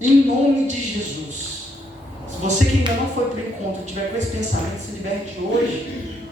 Em nome de Jesus. Se você que ainda não foi para o encontro, tiver com esse pensamento, se liberte hoje.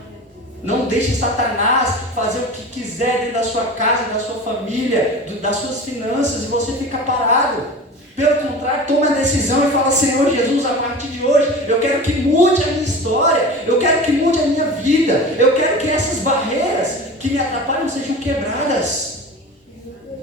Não deixe Satanás fazer o que quiser dentro da sua casa, da sua família, das suas finanças, e você fica parado. Pelo contrário, toma a decisão e fala: Senhor Jesus, a partir de hoje, eu quero que mude a minha história, eu quero que mude a minha vida, eu quero que essas barreiras que me atrapalham sejam quebradas.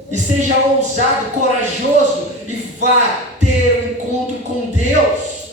E seja ousado, corajoso e vá ter um encontro com Deus.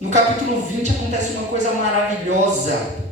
No capítulo 20 acontece uma coisa maravilhosa.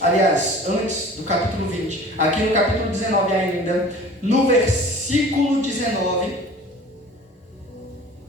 Aliás, antes do capítulo 20, aqui no capítulo 19 ainda, no versículo 19,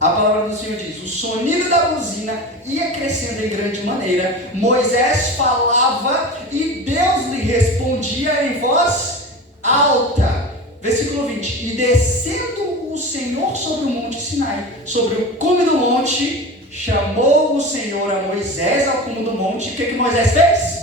a palavra do Senhor diz: o sonido da buzina ia crescendo em grande maneira, Moisés falava e Deus lhe respondia em voz alta. Versículo 20: e descendo o Senhor sobre o monte Sinai, sobre o cume do monte, chamou o Senhor a Moisés ao cume do monte. O que Moisés fez?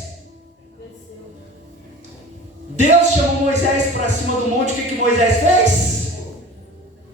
Deus chamou Moisés para cima do monte. O que Moisés fez?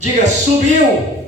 Diga: subiu.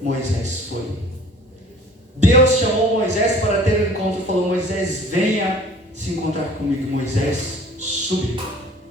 Moisés foi. Deus chamou Moisés para ter um encontro e falou: Moisés, venha se encontrar comigo. Moisés subiu.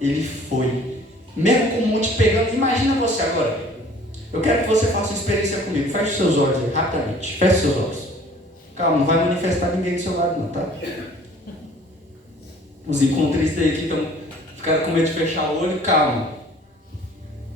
Ele foi. Mesmo com o monte pegando. Imagina você agora. Eu quero que você faça uma experiência comigo. Feche os seus olhos aí, rapidamente. Feche os seus olhos. Calma, não vai manifestar ninguém do seu lado não, tá? Os encontristas aí que ficaram com medo de fechar o olho, calma.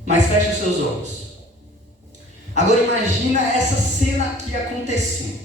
Mas feche os seus olhos. Agora imagina essa cena aqui acontecendo.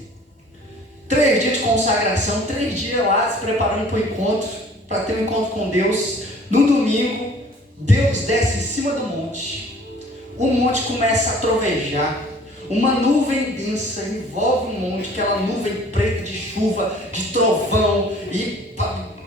3 dias de consagração, 3 dias lá se preparando para o encontro, para ter um encontro com Deus. No domingo, Deus desce em cima do monte. O monte começa a trovejar. Uma nuvem densa envolve o monte, aquela nuvem preta de chuva, de trovão e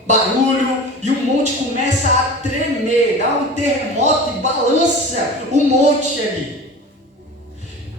barulho, e o monte começa a tremer, dá um terremoto e balança o monte ali.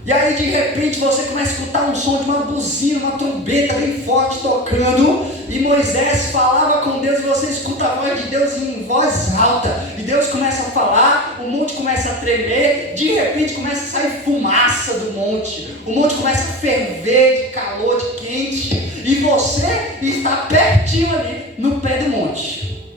E aí de repente você começa a escutar um som de uma buzina, uma trombeta bem forte tocando, e Moisés falava com Deus, e você escuta a voz de Deus em voz alta, e Deus começa a falar, o monte começa a tremer, de repente começa a sair fumaça do monte, o monte começa a ferver de calor, de quente, e você está pertinho ali, no pé do monte.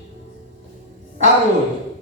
Abra o olho.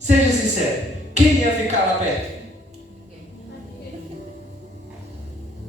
Seja sincero, quem ia ficar lá perto?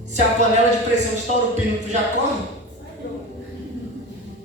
Se a panela de pressão estoura o pino, tu já corre?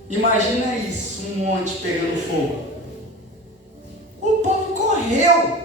Imagina isso, um monte pegando fogo. O povo correu.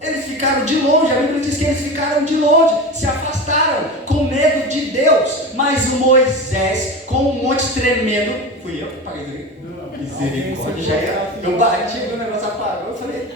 Eles ficaram de longe, a Bíblia diz que eles ficaram de longe, se afastaram, com medo de Deus. Mas Moisés, com o monte tremendo, fui eu que paguei. Misericórdia, eu bati, o negócio apagou, eu falei,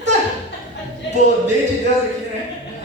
poder de Deus aqui, né?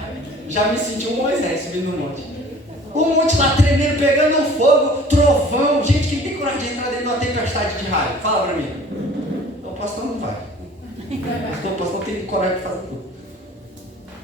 Já me senti um Moisés subindo no monte. O monte lá tremendo, pegando fogo, trovão. Gente, quem tem coragem de entrar dentro de uma tempestade de raio? Fala pra mim. O pastor não vai. O pastor tem coragem de fazer tudo.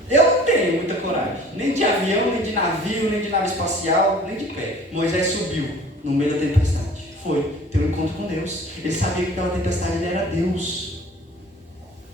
Eu não tenho muita coragem. Nem de avião, nem de navio, nem de nave espacial, nem de pé. Moisés subiu no meio da tempestade. Foi ter um encontro com Deus. Ele sabia que aquela tempestade era Deus.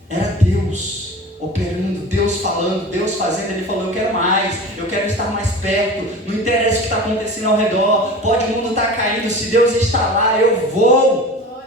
Era Deus operando, Deus falando, Deus fazendo. Ele falou: eu quero mais, eu quero estar mais perto, não interessa o que está acontecendo ao redor, pode o mundo estar caindo, se Deus está lá, eu vou.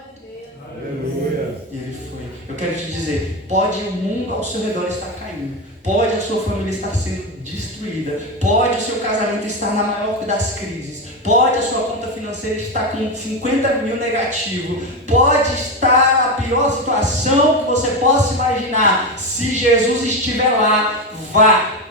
Aleluia. E ele foi. Eu quero te dizer, pode o mundo ao seu redor estar caindo, pode a sua família estar sendo destruída, pode o seu casamento estar na maior das crises, pode a sua conta financeira estar com 50 mil negativo, pode estar a pior situação que você possa imaginar. Se Jesus estiver lá, vá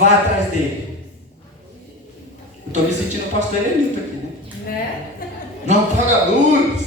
atrás dele. Eu estou me sentindo pastor Elenito aqui, né? Não paga a luz.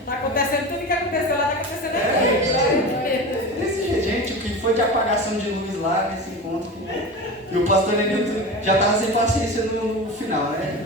Está acontecendo tudo que aconteceu lá, está acontecendo aqui. Desse jeito, gente, o que foi de apagação de luz lá nesse encontro, né? E o pastor Elenito já estava sem paciência no final, né?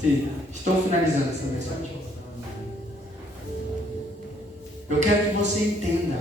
Sim, estou finalizando essa mensagem. Eu quero que você entenda: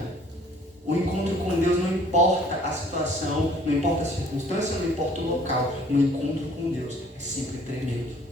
o encontro com Deus não importa a situação, não importa a circunstância, não importa o local. O encontro com Deus é sempre tremendo.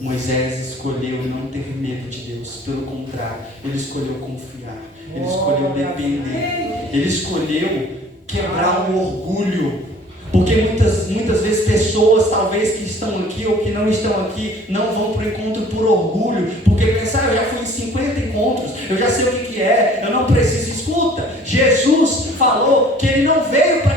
Moisés escolheu não ter medo de Deus, pelo contrário, ele escolheu confiar, ele escolheu depender, ele escolheu quebrar o orgulho. Porque muitas vezes pessoas, talvez que estão aqui ou que não estão aqui, não vão para o encontro por orgulho, porque pensar: eu já fui em 50 encontros, eu já sei o que é, eu não preciso. Escuta, Jesus falou que ele não veio para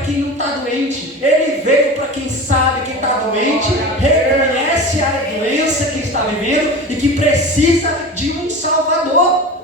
quem não está doente, ele veio para quem sabe que está doente, reconhece a doença que está vivendo e que precisa de um Salvador.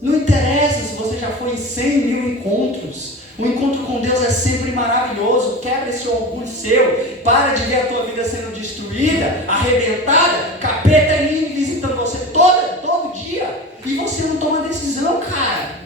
Não interessa se você já foi em 100 mil encontros. O encontro com Deus é sempre maravilhoso. Quebra esse orgulho seu. Para de ver a tua vida sendo destruída, arrebentada, capeta indo visitando você todo dia. E você não toma decisão, cara.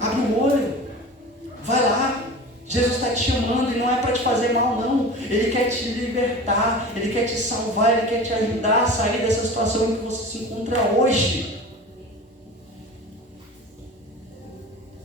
Abre o olho. Vai lá. Jesus está te chamando e não é para te fazer mal, não. Ele quer te libertar, Ele quer te salvar, Ele quer te ajudar a sair dessa situação em que você se encontra hoje.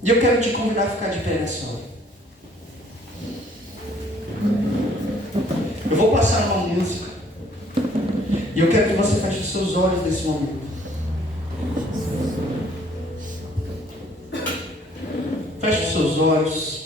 E eu quero te convidar a ficar de pé nessa hora. Eu vou passar uma música e eu quero que você feche os seus olhos nesse momento. Feche os seus olhos.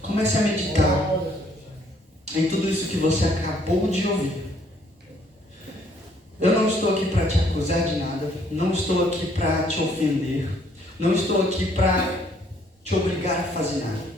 Comece a meditar em tudo isso que você acabou de ouvir. Eu não estou aqui para te acusar de nada. Não estou aqui para te ofender. Não estou aqui para te obrigar a fazer nada.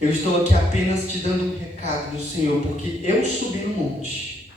Eu estou aqui apenas te dando um recado do Senhor, porque eu subi no monte.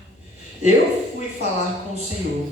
Eu fui falar com o Senhor.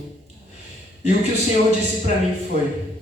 E o que o Senhor disse para mim foi: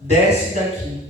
desce daqui,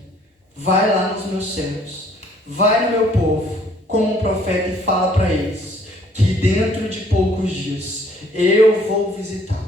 vai lá nos meus servos, vai no meu povo, como um profeta, e fala para eles que dentro de poucos dias eu vou visitá-los.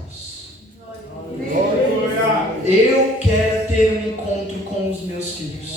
Eu quero ter um encontro com os meus filhos.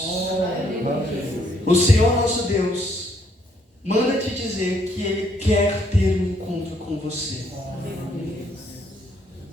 O Senhor nosso Deus manda te dizer que Ele quer ter um encontro com você.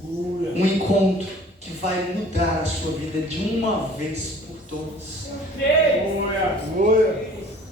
Um encontro que vai mudar a sua vida de uma vez por todas.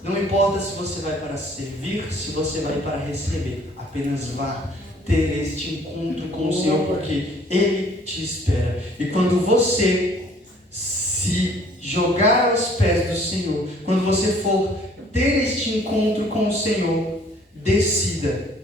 Não importa se você vai para servir, se você vai para receber. Apenas vá ter este encontro com o Senhor, porque Ele te espera. E quando você se jogar aos pés do Senhor, quando você for ter este encontro com o Senhor, decida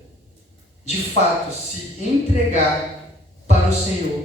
de fato se entregar para o Senhor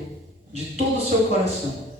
de todo o seu coração.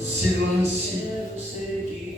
Se lance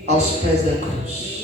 aos pés da cruz.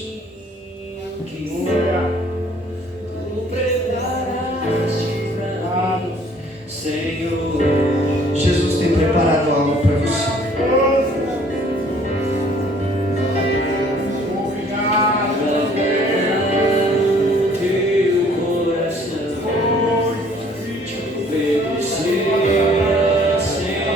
Jesus tem preparado algo para você.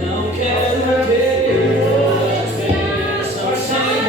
Não quero ver as bênçãos sem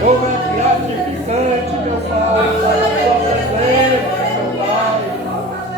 Como é gratificante, meu Pai, estar na tua presença, meu Pai.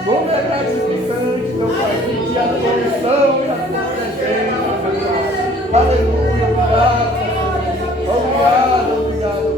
Como é gratificante, meu Pai, sentir a tua unção e a tua presença, meu Pai. Aleluia, obrigado, obrigado, obrigado, obrigado.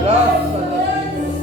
Graças a Deus.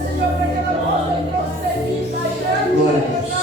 Glória a Deus.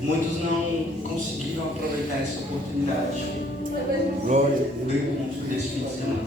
Muitos não conseguiram aproveitar essa oportunidade. Glória a Deus. Do encontro desse fim de semana.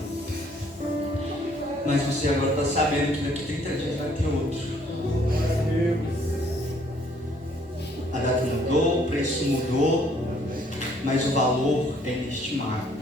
Mas você agora está sabendo que daqui 30 dias vai ter outro. A data mudou, o preço mudou, mas o valor é inestimável.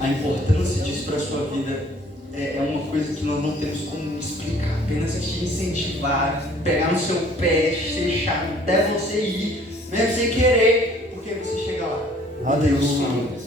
A importância disso para a sua vida é uma coisa que nós não temos como explicar. Apenas te incentivar, pegar no seu pé, deixar até você ir, mesmo sem querer, porque você chega lá. Deus fala.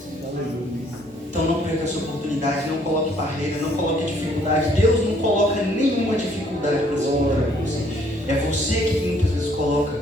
Então não perca essa oportunidade, não coloque barreira, não coloque dificuldade. Deus não coloca nenhuma dificuldade para você. É você que muitas vezes coloca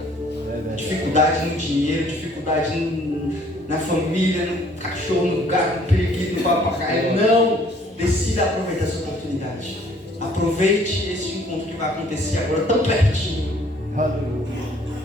dificuldade no dinheiro, dificuldade na família, no cachorro, no gato, no periquito, no papagaio. Não! Decida aproveitar essa oportunidade. Aproveite esse encontro que vai acontecer agora tão pertinho.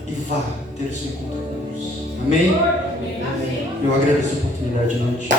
E vá ter o seu encontro com Deus. Amém? Eu agradeço a oportunidade, não te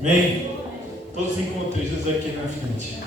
Amém? Todos os encontristas aqui na frente.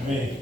Amém?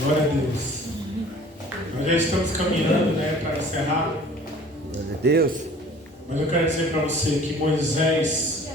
Glória a Deus. Nós já estamos caminhando, para encerrar. Glória a Deus. Mas eu quero dizer para você que Moisés,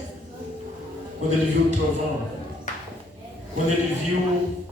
quando ele viu o trovão, quando ele viu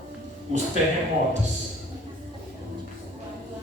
os terremotos,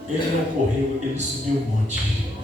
ele não correu, ele subiu o monte.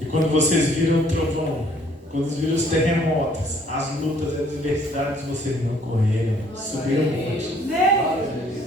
E quando vocês viram o trovão, quando viram os terremotos, as lutas, as adversidades, vocês não correram, subiram o monte.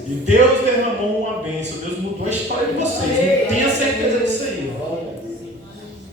E Deus derramou uma bênção, Deus mudou a história de vocês. Tenha certeza disso aí.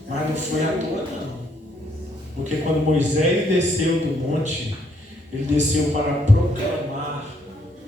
Mas não foi à toa, não. Porque quando Moisés desceu do monte, ele desceu para proclamar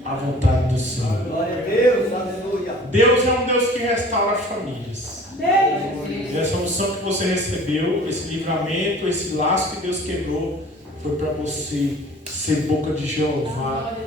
a vontade do Senhor. Glória a Deus, aleluia. Deus é um Deus que restaura as famílias. E essa unção que você recebeu, esse livramento, esse laço que Deus quebrou, foi para você ser boca de Jeová,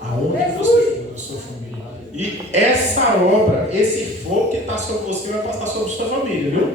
aonde você for, da sua família. E essa obra, esse fogo que está sobre você, vai passar sobre sua família, viu?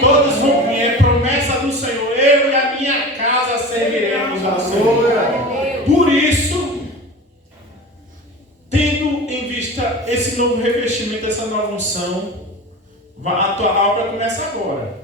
Todos vão vir, é promessa do Senhor. Eu e a minha casa serviremos ao Senhor. Por isso, tendo em vista esse novo revestimento, essa nova unção, a tua obra começa agora.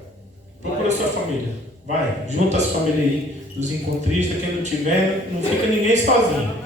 Procura a sua família. Vai, junta as famílias aí, os encontristas, quem não tiver, não fica ninguém sozinho.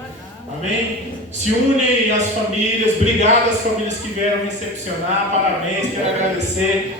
Amém? Se une as famílias, obrigado às famílias que vieram recepcionar, parabéns, quero agradecer.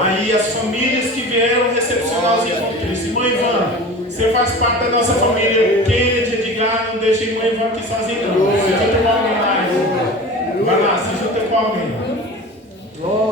Aí as famílias que vieram recepcionar os encontristas. Irmã Ivan, você faz parte da nossa família. Kennedy, Edgar, não deixa a irmã Ivan aqui sozinha não. Se junta com alguém lá, irmão. Vai lá, se junta com alguém.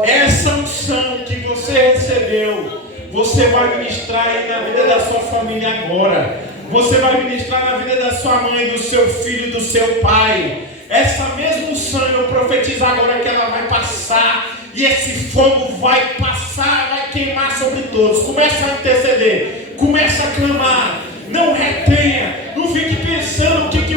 Essa unção que você recebeu, você vai ministrar aí na vida da sua família agora. Você vai ministrar na vida da sua mãe, do seu filho, do seu pai. Essa mesma unção eu profetizo agora que ela vai passar. E esse fogo vai passar, vai queimar sobre todos. Começa a interceder, começa a clamar. Não retenha, não fique pensando o que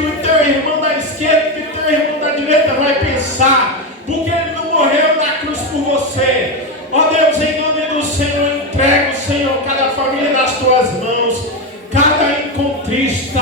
o teu irmão da esquerda, o que o teu irmão da direita vai pensar. Porque ele não morreu na cruz por você. Ó Deus, em nome do Senhor, entrega, Senhor, cada família nas tuas mãos, cada encontrista,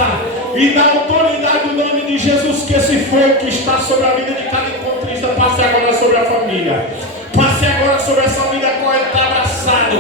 e dá autoridade no nome de Jesus, que esse fogo que está sobre a vida de cada encontrista passe agora sobre a família, passe agora sobre essa vida qual ele está abraçado,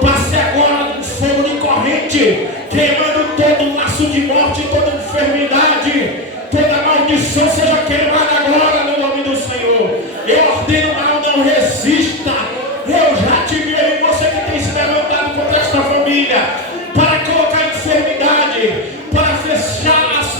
passe agora um fogo de corrente, queimando todo laço de morte, toda enfermidade, toda maldição seja queimada agora no nome do Senhor. Eu ordeno mal, não resista. Eu já te vi aí, você que tem se levantado contra esta família, para colocar enfermidade, para fechar as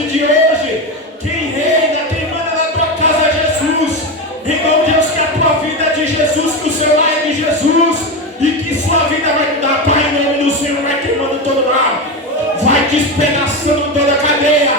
partir de hoje, quem reina, quem manda na tua casa é Jesus. Em nome de Deus, que a tua vida é de Jesus, que o seu lar é de Jesus, e que sua vida vai mudar. Pai, em nome do Senhor, vai queimando todo mal, vai despedaçando toda a cadeia.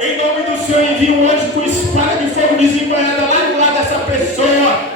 Em nome do Senhor, envia um anjo com espada de fogo desembanhada lá do lado dessa pessoa.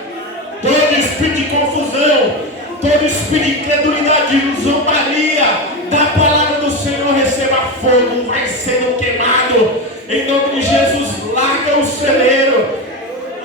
Todo espírito de confusão, todo espírito de incredulidade, zombaria da palavra do Senhor, receba fogo, vai sendo queimado. Em nome de Jesus, larga o celeiro,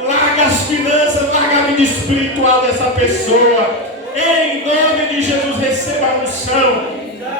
larga as finanças, larga a vida espiritual dessa pessoa. Em nome de Jesus, receba a unção,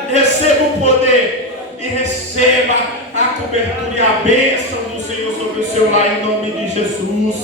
receba o poder e receba a cobertura e a bênção do Senhor sobre o seu lar, em nome de Jesus.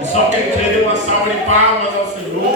E só quem crê, dê uma salva de palmas ao Senhor.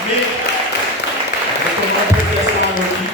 Amém. Vou tomar um pouco dessa água aqui.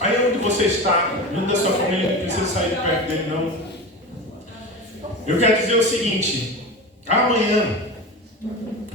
Aí onde você está, onde da sua família, não precisa sair de perto dele, não. Eu quero dizer o seguinte: amanhã,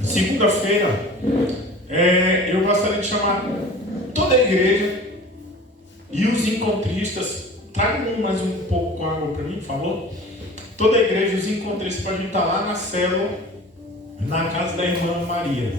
segunda-feira, eu gostaria de chamar toda a igreja e os encontristas. Traga mais um pouco com água para mim, por favor. Toda a igreja, os encontristas, para a gente estar lá na célula, na casa da irmã Maria.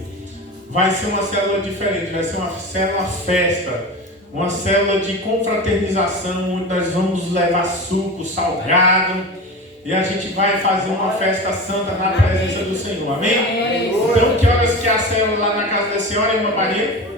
Vai ser uma célula diferente, vai ser uma célula festa, uma célula de confraternização, onde nós vamos levar suco, salgado, e a gente vai fazer uma festa santa na presença do Senhor. Amém? Então, que horas que é a célula lá na casa da senhora, irmã Maria?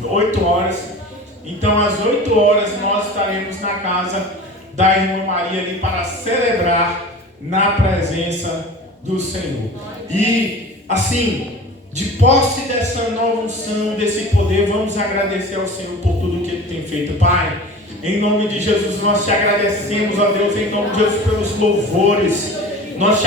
8 horas. Então, às 8 horas, nós estaremos na casa da irmã Maria ali para celebrar na presença do Senhor. E, assim, de posse dessa nova unção, desse poder, vamos agradecer ao Senhor por tudo que Ele tem feito. Pai, em nome de Jesus, nós te agradecemos, ó Deus, em nome de Jesus, pelos louvores. Nós te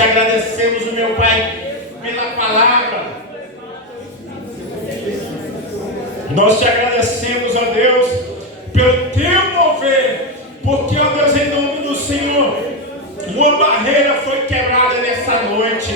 agradecemos, meu Pai, pela palavra. Nós te agradecemos, ó Deus, pelo teu mover, porque, ó Deus, em nome do Senhor, uma barreira foi quebrada nessa noite.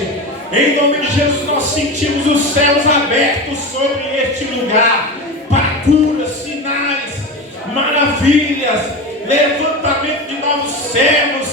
Em nome de Jesus, nós sentimos os céus abertos sobre este lugar, para curas, sinais, maravilhas, levantamento de novos servos.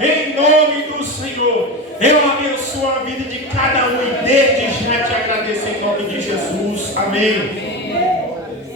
Em nome do Senhor, eu abençoo a vida de cada um e desde já te agradeço em nome de Jesus. Amém.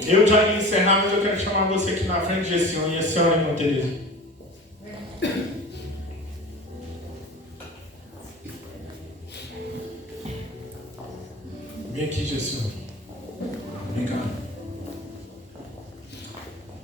Eu já ia encerrar, mas eu quero chamar você aqui na frente, Gessione, e a senhora, irmã Tereza. Vem aqui, Gessione. Vem cá.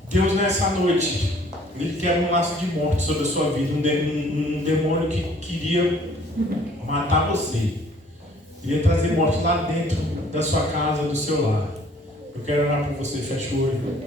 Deus, nessa noite, Ele quer um laço de morte sobre a sua vida, um demônio que queria matar você. Queria trazer morte lá dentro da sua casa, do seu lar. Eu quero orar por você, fecha o olho.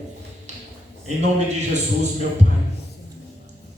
Em nome de Jesus, meu Pai,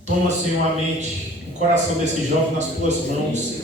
toma, Senhor, a mente, o coração desse jovem nas tuas mãos.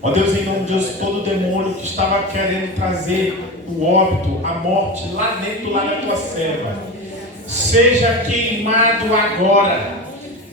Ó Deus, em nome de Deus, todo demônio que estava querendo trazer o óbito, a morte lá dentro da tua serva, seja queimado agora.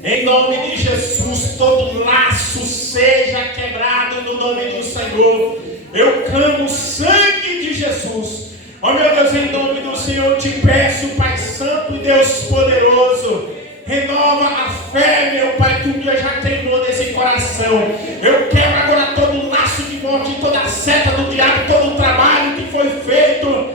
Em nome de Jesus, todo laço seja quebrado no nome do Senhor. Eu clamo o sangue de Jesus. Ó meu Deus, em nome do Senhor, eu te peço, Pai Santo e Deus poderoso, renova a fé, meu Pai, que o dia já queimou nesse coração. Eu quero agora todo laço de morte, toda a seta do diabo, todo o trabalho que foi feito,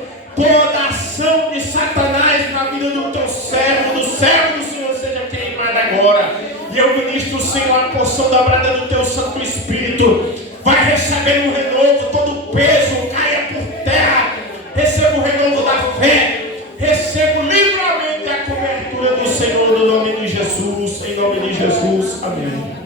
toda a ação de Satanás na vida do teu servo, do servo do Senhor, seja queimada agora. E eu ministro, Senhor, a porção dobrada do teu Santo Espírito. Vai receber um renovo, todo o peso caia por terra. Receba o renovo da fé. Receba o livramento e a cobertura do Senhor no nome de Jesus. Em nome de Jesus. Amém.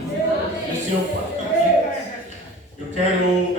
Gession, eu quero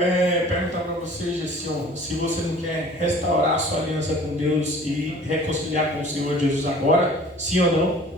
perguntar para você, Gession, se você não quer restaurar a sua aliança com Deus e reconciliar com o Senhor Jesus agora, sim ou não?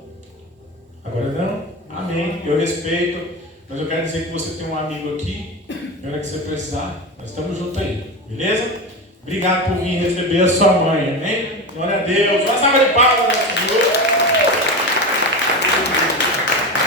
Agora não? Amém. Eu respeito, mas eu quero dizer que você tem um amigo aqui. Na hora que você precisar, nós estamos juntos aí. Beleza? Obrigado por vir receber a sua mãe. Amém? Glória a Deus. Uma salva de palmas, Senhor.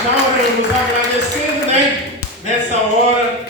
Já oramos agradecendo, né? Nessa hora,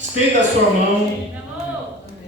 estenda a sua mão.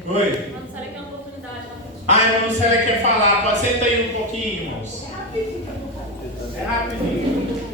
Oi. Será que é uma oportunidade na frente A irmã Lucélia quer falar. Pode sentar aí um pouquinho, irmãos. É rapidinho.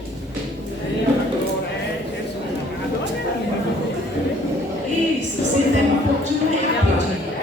Isso, sentando um pouquinho rapidinho.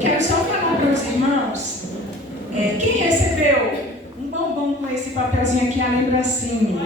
Quero só falar para os irmãos, quem recebeu um bombom com esse papelzinho aqui, a lembrancinha?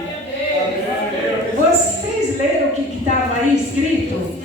Vocês leram o que estava aí escrito?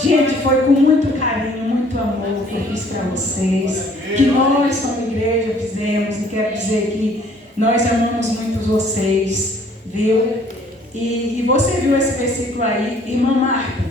Gente, foi com muito carinho, muito amor que eu fiz para vocês, que nós como igreja fizemos, e quero dizer que nós amamos muito vocês, viu? E você viu esse versículo aí, irmã Marta?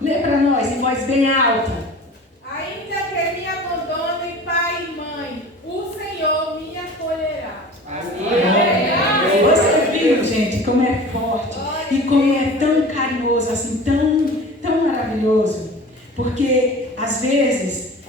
Lê para nós em voz bem alta. Ainda que me abandonem pai e mãe, o Senhor me acolherá. Você viu, gente, como é forte e como é tão carinhoso, assim, tão maravilhoso. Porque, às vezes,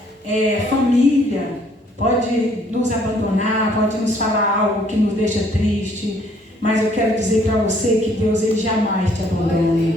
família pode nos abandonar, pode nos falar algo que nos deixa triste. Mas eu quero dizer para você que Deus, Ele jamais te abandona.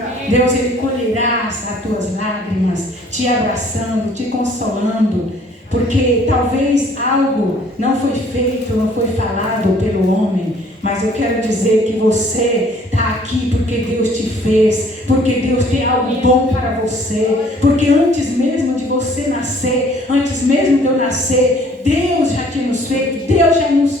Deus, Ele colherá as tuas lágrimas, te abraçando, te consolando. Porque talvez algo não foi feito, não foi falado pelo homem. Mas eu quero dizer que você está aqui porque Deus te fez. Porque Deus tem algo bom para você. Porque antes mesmo de você nascer, antes mesmo de eu nascer, Deus já tinha nos feito, Deus já nos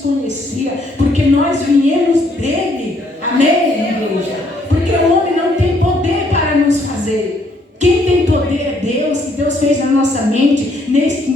conhecia, porque nós viemos dele. Amém, igreja? Porque o homem não tem poder para nos fazer. Quem tem poder é Deus, que Deus fez na nossa mente,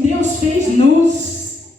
Deus fez-nos.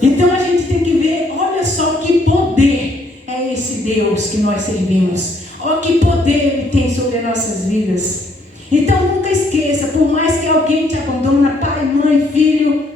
Então a gente tem que ver, olha só que poder é esse Deus que nós servimos. Olha que poder Ele tem sobre as nossas vidas. Então nunca esqueça, por mais que alguém te abandone, pai, mãe, filho,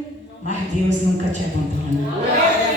mas Deus nunca te abandona.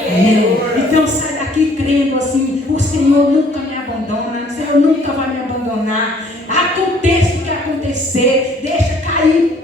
Amém? Então sai daqui crendo assim, o Senhor nunca me abandona, o Senhor nunca vai me abandonar. Aconteça o que acontecer, deixa cair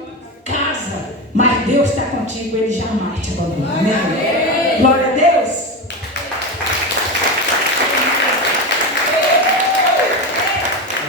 casa, mas Deus está contigo, Ele jamais te abandona. Amém? Glória a Deus.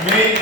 Amém?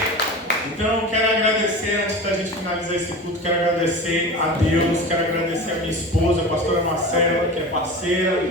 Então, quero agradecer, antes da gente finalizar esse culto, quero agradecer a Deus, quero agradecer a minha esposa, a pastora Marcela, que é parceira,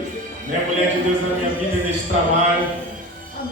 né, mulher de Deus na minha vida nesse trabalho.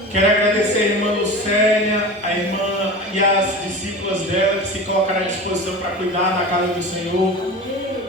Quero agradecer a irmã Lucélia, a irmã e as discípulas dela que se colocaram à disposição para cuidar da casa do Senhor.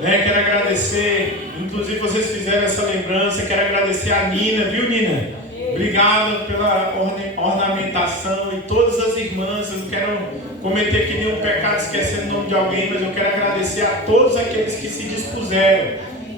Né, quero agradecer, inclusive vocês fizeram essa lembrança, quero agradecer a Nina, viu Nina? Obrigado pela ornamentação e todas as irmãs. Eu não quero cometer aqui nenhum pecado esquecendo o nome de alguém, mas eu quero agradecer a todos aqueles que se dispuseram.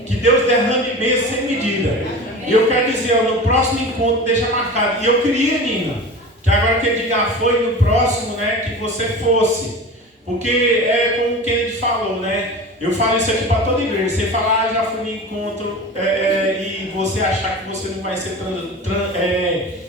Que Deus derrame bênção sem medida. E eu quero dizer, no próximo encontro, deixa marcado. E eu queria, Nina, que agora que Edgar foi, no próximo, né, que você fosse. Porque é como o Kennedy falou, né? Eu falo isso aqui para toda a igreja. Você falar, já fui no encontro e você achar que você não vai ser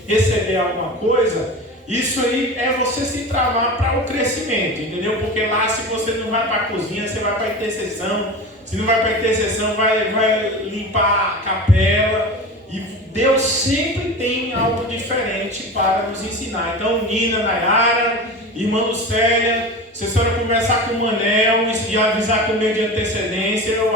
receber alguma coisa, isso aí é você se travar para o crescimento, entendeu? Porque lá, se você não vai para a cozinha, você vai para a intercessão. Se não vai para a intercessão, vai limpar a capela. E Deus sempre tem algo diferente para nos ensinar. Então, Nina, Nayara, irmã Lucélia, se a senhora conversar com o Manel e avisar com meio de antecedência, eu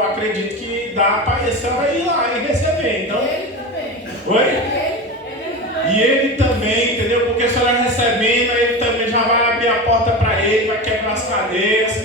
acredito que dá para a senhora ir lá e receber. Então, ele também. Oi? E ele também, entendeu? Porque a senhora recebendo, ele também já vai abrir a porta para ele, vai quebrar as cadeiras.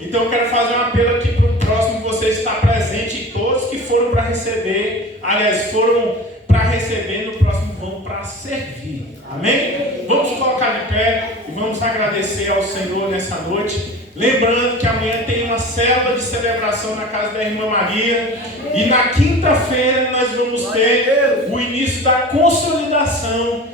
Então eu quero fazer um apelo aqui para o próximo, que você está presente, e todos que foram para receber, aliás, foram para receber, no próximo vão para servir. Amém? Vamos colocar de pé e vamos agradecer ao Senhor nessa noite. Lembrando que amanhã tem uma célula de celebração na casa da irmã Maria. E na quinta-feira nós vamos ter o início da consolidação,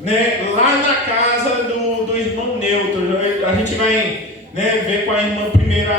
né, lá na casa do irmão Neutro. A gente vai, né, ver com a irmã primeiro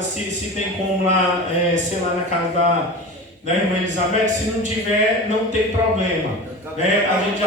se tem como lá, ser lá na casa da irmã Elizabeth. Se não tiver, não tem problema. Né? A gente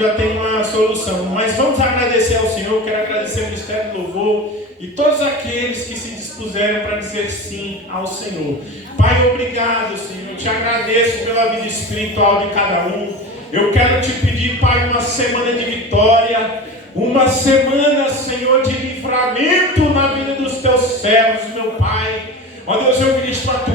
já tem uma solução. Mas vamos agradecer ao Senhor. Quero agradecer o Ministério do Louvor e todos aqueles que se dispuseram para dizer sim ao Senhor. Pai, obrigado, Senhor. Eu te agradeço pela vida espiritual de cada um. Eu quero te pedir, Pai, uma semana de vitória, uma semana, Senhor, de livramento na vida dos servos, meu Pai. Ó Deus, eu ministro a tua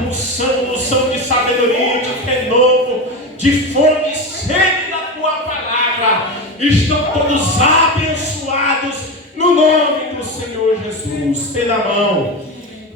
unção de sabedoria, de renovo, de fome e sede da tua palavra. Estão todos abençoados no nome do Senhor Jesus. Pela mão,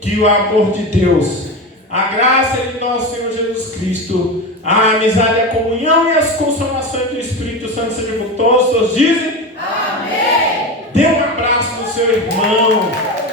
que o amor de Deus, a graça de nosso Senhor Jesus Cristo, a amizade, a comunhão e as consolações do Espírito Santo sejam com todos. Todos dizem? Amém. Dê um abraço no seu irmão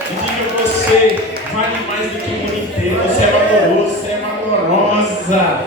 e diga: você vale mais do que o mundo inteiro. Você é valoroso, você é valorosa,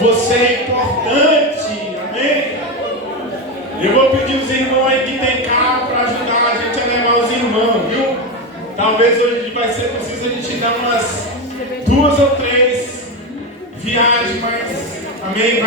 você é importante. Amém? Eu vou pedir os irmãos aí que tem carro para ajudar a gente a levar os irmãos, viu? Talvez hoje vai ser preciso a gente dar umas 2 ou 3 viagens, mas amém?